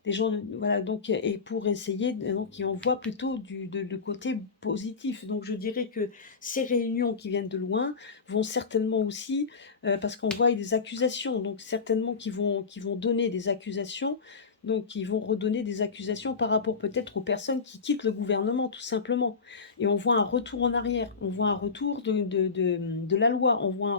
des gens, voilà, donc, et pour essayer, donc, qui envoient plutôt le côté positif. Donc, je dirais que ces réunions qui viennent de loin vont certainement aussi, parce qu'on voit des accusations, donc certainement qui vont donner des accusations, donc ils vont redonner des accusations par rapport peut-être aux personnes qui quittent le gouvernement, tout simplement. Et on voit un retour en arrière, on voit un retour de la loi, on voit un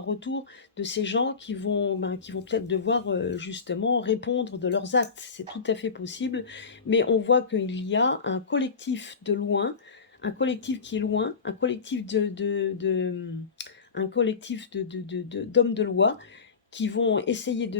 retour de ces gens qui vont peut-être devoir justement répondre de leurs actes. C'est tout à fait possible, mais on voit qu'il y a un collectif de loin, un collectif qui est loin, un collectif un collectif d'hommes de loi qui vont essayer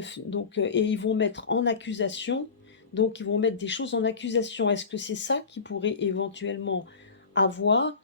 et ils vont mettre en accusation, donc ils vont mettre des choses en accusation. Est-ce que c'est ça qui pourrait éventuellement avoir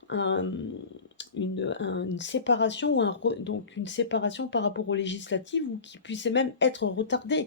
une séparation donc une séparation par rapport aux législatives ou qui puisse même être retardée.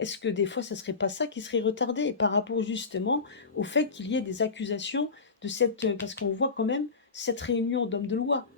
Est-ce que des fois, ça serait pas ça qui serait retardé par rapport justement au fait qu'il y ait des accusations de parce qu'on voit quand même cette réunion d'hommes de loi.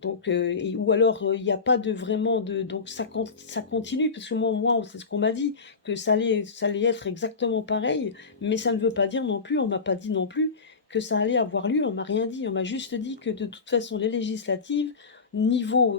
Donc, ou alors il n'y a pas de vraiment de. Donc ça continue, parce que moi c'est ce qu'on m'a dit, que ça allait être exactement pareil, mais ça ne veut pas dire non plus, on m'a pas dit non plus que ça allait avoir lieu, on m'a rien dit, on m'a juste dit que de toute façon les législatives,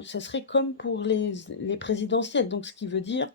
ça serait comme pour les présidentielles, donc ce qui veut dire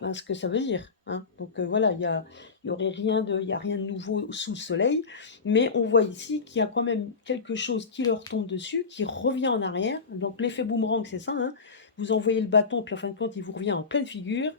ben, ce que ça veut dire. Hein. Donc voilà, il y a rien de nouveau sous le soleil, mais on voit ici qu'il y a quand même quelque chose qui leur tombe dessus, qui revient en arrière. Donc l'effet boomerang, c'est ça. Hein. Vous envoyez le bâton, puis en fin de compte, il vous revient en pleine figure.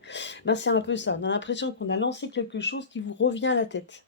Ben, c'est un peu ça. On a l'impression qu'on a lancé quelque chose qui vous revient à la tête.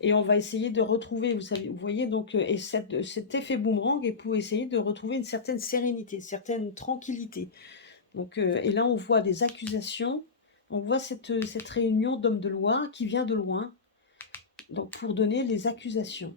Et on va essayer de retrouver, vous voyez, donc, et cet effet boomerang est pour essayer de retrouver une certaine sérénité, une certaine tranquillité. Donc, et là, on voit des accusations, on voit cette réunion d'hommes de loi qui vient de loin, donc pour donner les accusations.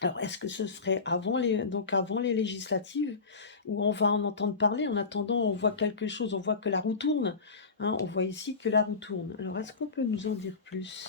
Alors, est-ce que ce serait avant les législatives, où on va en entendre parler? En attendant, on voit quelque chose, on voit que la roue tourne. Hein, on voit ici que la roue tourne. Alors, est-ce qu'on peut nous en dire plus?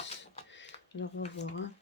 Alors, on va voir. Hein.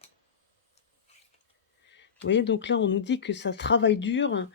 Vous voyez, donc là, on nous dit que ça travaille dur hein,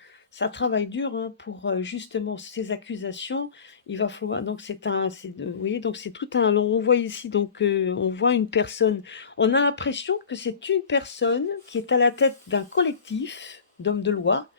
pour justement ces accusations. Il va falloir, donc vous voyez, donc c'est tout un long. On voit ici, donc on voit une personne. On a l'impression que c'est une personne qui est à la tête d'un collectif d'hommes de loi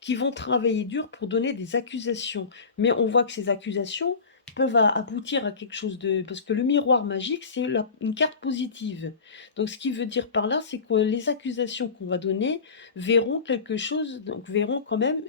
qui vont travailler dur pour donner des accusations. Mais on voit que ces accusations peuvent aboutir à quelque chose de... Parce que le miroir magique, c'est une carte positive. Donc ce qui veut dire par là, c'est que les accusations qu'on va donner verront quelque chose, donc verront quand même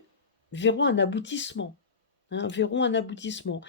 verront un aboutissement, hein, verront un aboutissement.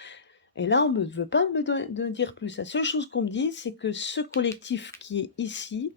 Et là, on ne veut pas de dire plus. La seule chose qu'on me dit, c'est que ce collectif qui est ici,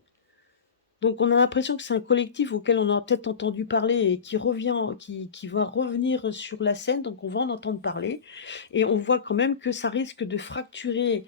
donc on a l'impression que c'est un collectif auquel on a peut-être entendu parler et qui revient, qui va revenir sur la scène, donc on va en entendre parler. Et on voit quand même que ça risque de fracturer,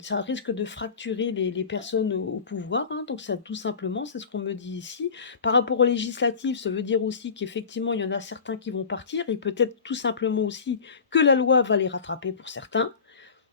ça risque de fracturer les personnes au pouvoir, hein, donc ça tout simplement, c'est ce qu'on me dit ici. Par rapport aux législatives, ça veut dire aussi qu'effectivement, il y en a certains qui vont partir, et peut-être tout simplement aussi que la loi va les rattraper pour certains.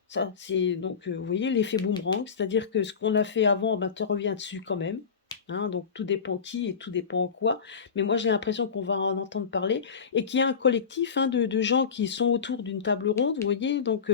Ça, c'est donc, vous voyez l'effet boomerang, c'est-à-dire que ce qu'on a fait avant, ben, te revient dessus quand même, hein, donc tout dépend qui et tout dépend quoi. Mais moi, j'ai l'impression qu'on va en entendre parler et qu'il y a un collectif, hein, de gens qui sont autour d'une table ronde, vous voyez, donc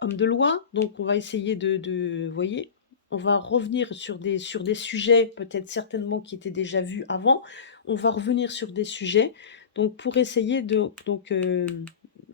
hommes de loi. Donc on va essayer vous voyez, on va revenir sur des sujets peut-être certainement qui étaient déjà vus avant. On va revenir sur des sujets, donc pour essayer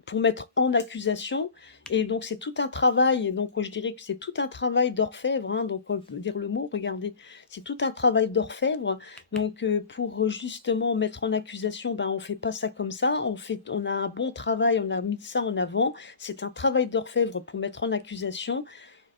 pour mettre en accusation. Et donc c'est tout un travail, donc je dirais que c'est tout un travail d'orfèvre, hein, donc on peut dire le mot, regardez, c'est tout un travail d'orfèvre. Donc pour justement mettre en accusation, ben on fait pas ça comme ça, on a un bon travail, on a mis ça en avant, c'est un travail d'orfèvre pour mettre en accusation.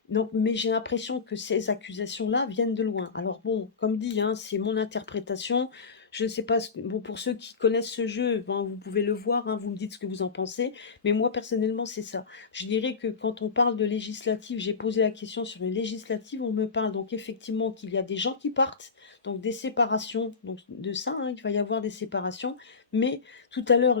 Donc, mais j'ai l'impression que ces accusations-là viennent de loin. Alors bon, comme dit, hein, c'est mon interprétation. Je ne sais pas, bon, pour ceux qui connaissent ce jeu, ben, vous pouvez le voir, hein, vous me dites ce que vous en pensez. Mais moi, personnellement, c'est ça. Je dirais que quand on parle de législatives, j'ai posé la question sur les législatives, on me parle donc effectivement qu'il y a des gens qui partent, donc des séparations, donc de ça, hein, il va y avoir des séparations. Mais tout à l'heure,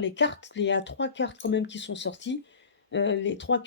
les cartes, il y a 3 cartes quand même qui sont sorties. Oui, 3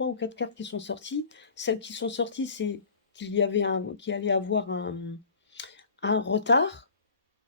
ou 4 cartes qui sont sorties. Celles qui sont sorties, c'est qu'il allait avoir un retard,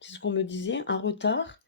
c'est ce qu'on me disait, un retard,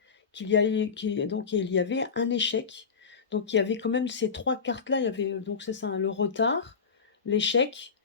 donc il y avait un échec. Donc il y avait quand même ces 3 cartes-là, il y avait, donc c'est ça, hein, le retard, l'échec,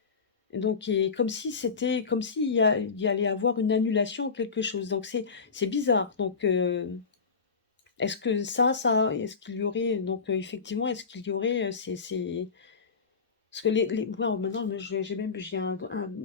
donc comme si c'était, comme s'il il y allait avoir une annulation ou quelque chose. Donc c'est bizarre. Donc est-ce que est-ce qu'il y aurait, donc effectivement, est-ce qu'il y aurait parce que moi, maintenant,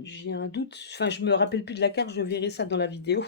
j'ai un doute. Enfin, je me rappelle plus de la carte, je verrai ça dans la vidéo.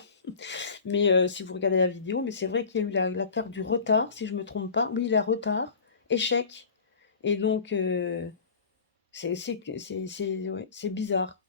Mais si vous regardez la vidéo, mais c'est vrai qu'il y a eu la carte du retard, si je me trompe pas. Oui, la retard, échec. Et donc, ouais, c'est bizarre.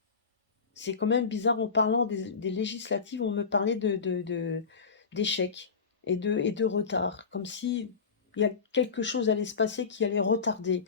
C'est quand même bizarre en parlant des législatives, on me parlait d'échec et de retard, comme si il y a quelque chose allait se passer qui allait retarder.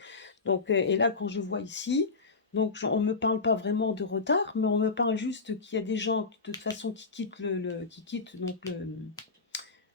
Donc, et là, quand je vois ici, donc on ne me parle pas vraiment de retard, mais on me parle juste qu'il y a des gens de toute façon qui quittent qui quittent donc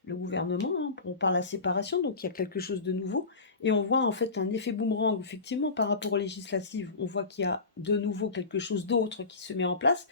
le gouvernement, hein, on parle la séparation, donc il y a quelque chose de nouveau. Et on voit en fait un effet boomerang, effectivement, par rapport aux législatives. On voit qu'il y a de nouveau quelque chose d'autre qui se met en place.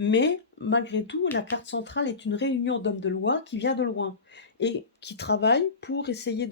Mais malgré tout, la carte centrale est une réunion d'hommes de loi qui vient de loin et qui travaillent pour essayer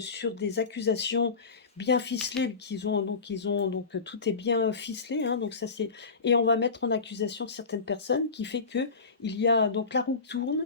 sur des accusations bien ficelées qu'ils ont donc tout est bien ficelé, hein, donc ça c'est, et on va mettre en accusation certaines personnes qui fait que il y a donc la roue tourne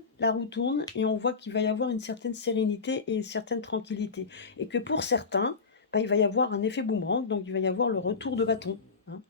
et on voit qu'il va y avoir une certaine sérénité et une certaine tranquillité et que pour certains, bah, il va y avoir un effet boomerang, donc il va y avoir le retour de bâton, hein,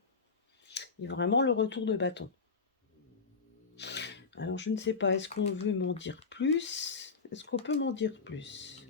et vraiment le retour de bâton. Alors, je ne sais pas, est-ce qu'on veut m'en dire plus? Est-ce qu'on peut m'en dire plus?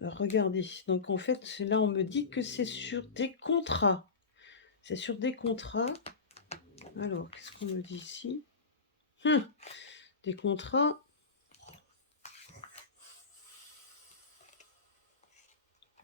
Alors, regardez, donc en fait, là, on me dit que c'est sur des contrats. C'est sur des contrats. Alors, qu'est-ce qu'on me dit ici? Des contrats.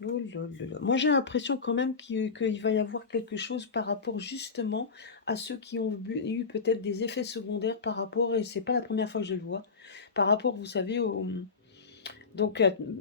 Oh là là là. Moi, j'ai l'impression quand même qu'il va y avoir quelque chose par rapport justement à ceux qui ont eu peut-être des effets secondaires par rapport, et c'est pas la première fois que je le vois, par rapport, vous savez, donc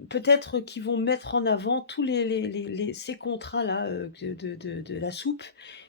peut-être qu'ils vont mettre en avant tous ces contrats-là de la soupe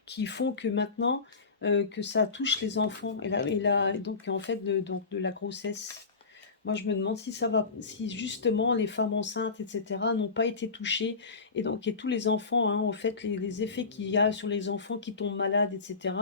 qui font que maintenant que ça touche les enfants et donc en fait donc de la grossesse. Moi, je me demande si ça va, si justement les femmes enceintes, etc., n'ont pas été touchées, et donc et tous les enfants, hein, en fait, les effets qu'il y a sur les enfants qui tombent malades, etc.,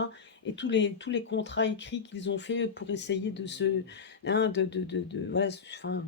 et tous les contrats écrits qu'ils ont fait pour essayer de se, hein, voilà, enfin,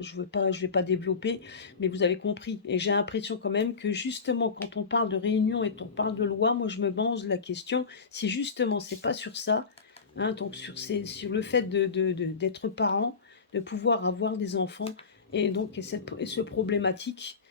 je vais pas développer, mais vous avez compris. Et j'ai l'impression quand même que justement, quand on parle de réunion et on parle de loi, moi, je me pose la question si justement c'est pas sur ça, hein, donc sur le fait d'être parent, de pouvoir avoir des enfants. Et donc, ce problématique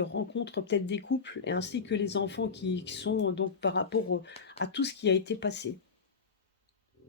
rencontre peut-être des couples, et ainsi que les enfants qui sont donc par rapport à tout ce qui a été passé.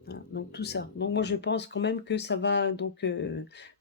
Voilà, donc tout ça. Donc moi je pense quand même que ça va, donc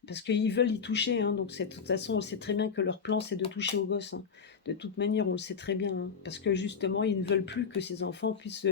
parce qu'ils veulent y toucher, hein, donc de toute façon on sait très bien que leur plan c'est de toucher aux gosses, hein. De toute manière on le sait très bien, hein, parce que justement ils ne veulent plus que ces enfants puissent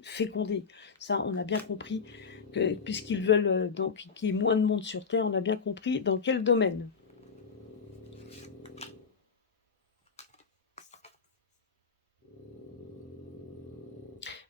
féconder. Ça on a bien compris, que puisqu'ils veulent donc qu'il y ait moins de monde sur Terre, on a bien compris dans quel domaine.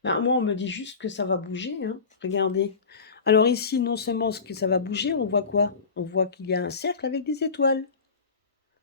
Ben, moi on me dit juste que ça va bouger, hein, regardez. Alors ici non seulement ce que ça va bouger, on voit quoi? On voit qu'il y a un cercle avec des étoiles.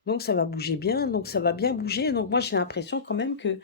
Donc ça va bouger bien, donc ça va bien bouger. Donc moi j'ai l'impression quand même que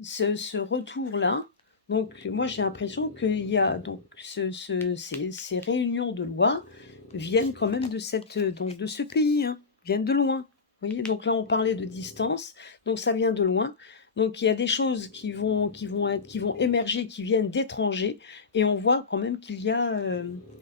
ce retour-là, donc moi j'ai l'impression qu'il y a donc ces réunions de loi viennent quand même de donc de ce pays, hein, viennent de loin. Vous voyez, donc là on parlait de distance, donc ça vient de loin. Donc il y a des choses qui vont émerger, qui viennent d'étrangers, et on voit quand même qu'il y a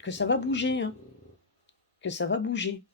que ça va bouger, hein, que ça va bouger.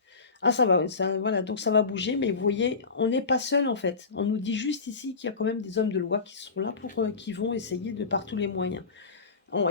Ah ça va, ça, voilà, donc ça va bouger, mais vous voyez, on n'est pas seul en fait. On nous dit juste ici qu'il y a quand même des hommes de loi qui sont là qui vont essayer de par tous les moyens.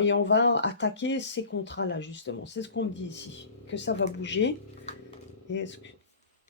Et on va attaquer ces contrats-là justement. C'est ce qu'on me dit ici, que ça va bouger.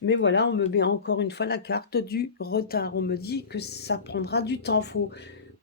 Mais voilà, on me met encore une fois la carte du retard. On me dit que ça prendra du temps.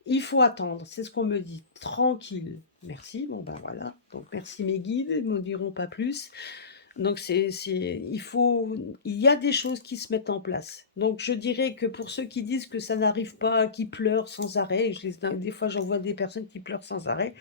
Il faut attendre. C'est ce qu'on me dit. Tranquille. Merci. Bon ben voilà. Donc merci mes guides. Ils ne me diront pas plus. Donc il y a des choses qui se mettent en place. Donc je dirais que pour ceux qui disent que ça n'arrive pas, qui pleurent sans arrêt, des fois j'en vois des personnes qui pleurent sans arrêt,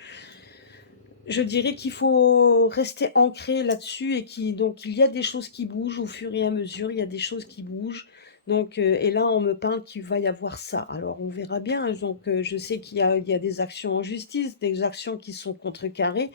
je dirais qu'il faut rester ancré là-dessus, donc il y a des choses qui bougent au fur et à mesure, il y a des choses qui bougent. Donc, et là, on me parle qu'il va y avoir ça. Alors, on verra bien. Donc, je sais il y a des actions en justice, des actions qui sont contrecarrées.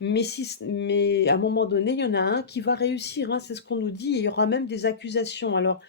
Mais à un moment donné, il y en a un qui va réussir, hein, c'est ce qu'on nous dit. Et il y aura même des accusations. Alors,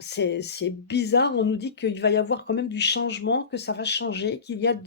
c'est bizarre. On nous dit qu'il va y avoir quand même du changement, que ça va changer,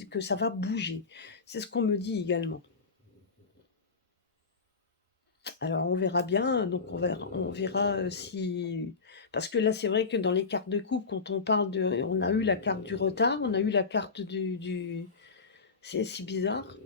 que ça va bouger. C'est ce qu'on me dit également. Alors on verra bien, donc on verra si... Parce que là, c'est vrai que dans les cartes de coupe, quand on parle de... On a eu la carte du retard, on a eu la carte C'est si bizarre.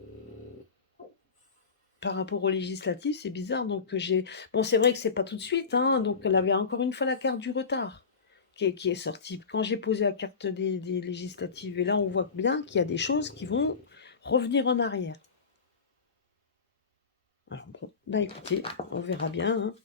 Par rapport aux législatives, c'est bizarre. Donc j'ai... Bon, c'est vrai que c'est pas tout de suite, hein, donc elle avait encore une fois la carte du retard qui est sortie. Quand j'ai posé la carte des législatives, et là, on voit bien qu'il y a des choses qui vont revenir en arrière. Alors bon, bah écoutez, on verra bien, hein.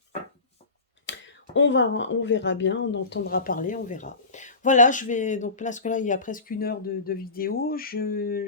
On verra bien, on entendra parler, on verra. Voilà, je vais donc parce que là il y a presque une heure de vidéo, je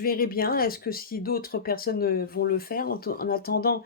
verrai bien. Est-ce que si d'autres personnes vont le faire en attendant,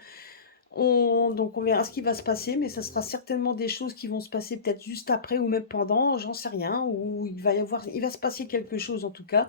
donc on verra ce qui va se passer, mais ça sera certainement des choses qui vont se passer peut-être juste après ou même pendant, j'en sais rien, ou il va se passer quelque chose en tout cas.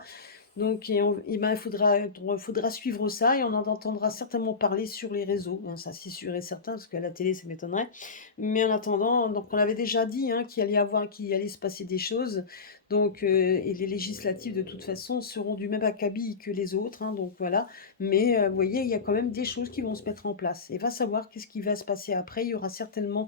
Donc, ben, il faudra suivre ça, et on en entendra certainement parler sur les réseaux, hein, ça c'est sûr et certain, parce qu'à la télé ça m'étonnerait. Mais en attendant, donc on avait déjà dit, hein, qu'il allait se passer des choses. Donc, et les législatives de toute façon seront du même acabit que les autres, hein, donc voilà. Mais vous voyez, il y a quand même des choses qui vont se mettre en place. Et va savoir qu'est-ce qui va se passer après. Il y aura certainement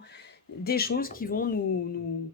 des choses qui vont nous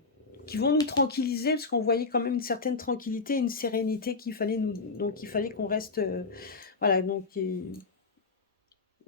tranquilliser, parce qu'on voyait quand même une certaine tranquillité, une sérénité donc il fallait qu'on reste, voilà, donc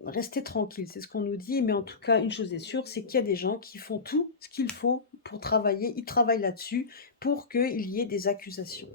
rester tranquille, c'est ce qu'on nous dit. Mais en tout cas, une chose est sûre, c'est qu'il y a des gens qui font tout ce qu'il faut pour travailler, ils travaillent là-dessus pour qu'il y ait des accusations.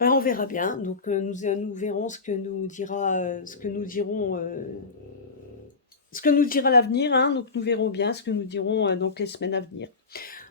Ben, on verra bien, donc nous verrons ce que nous dira, ce que nous dira l'avenir, hein, donc nous verrons bien ce que nous diront donc les semaines à venir.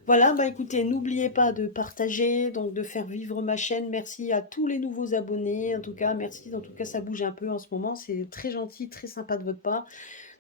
Voilà, bah écoutez, n'oubliez pas de partager, donc de faire vivre ma chaîne. Merci à tous les nouveaux abonnés. En tout cas, merci. En tout cas, ça bouge un peu en ce moment. C'est très gentil, très sympa de votre part.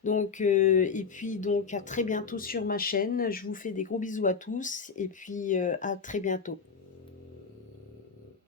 Donc, et puis, donc, à très bientôt sur ma chaîne. Je vous fais des gros bisous à tous. Et puis, à très bientôt.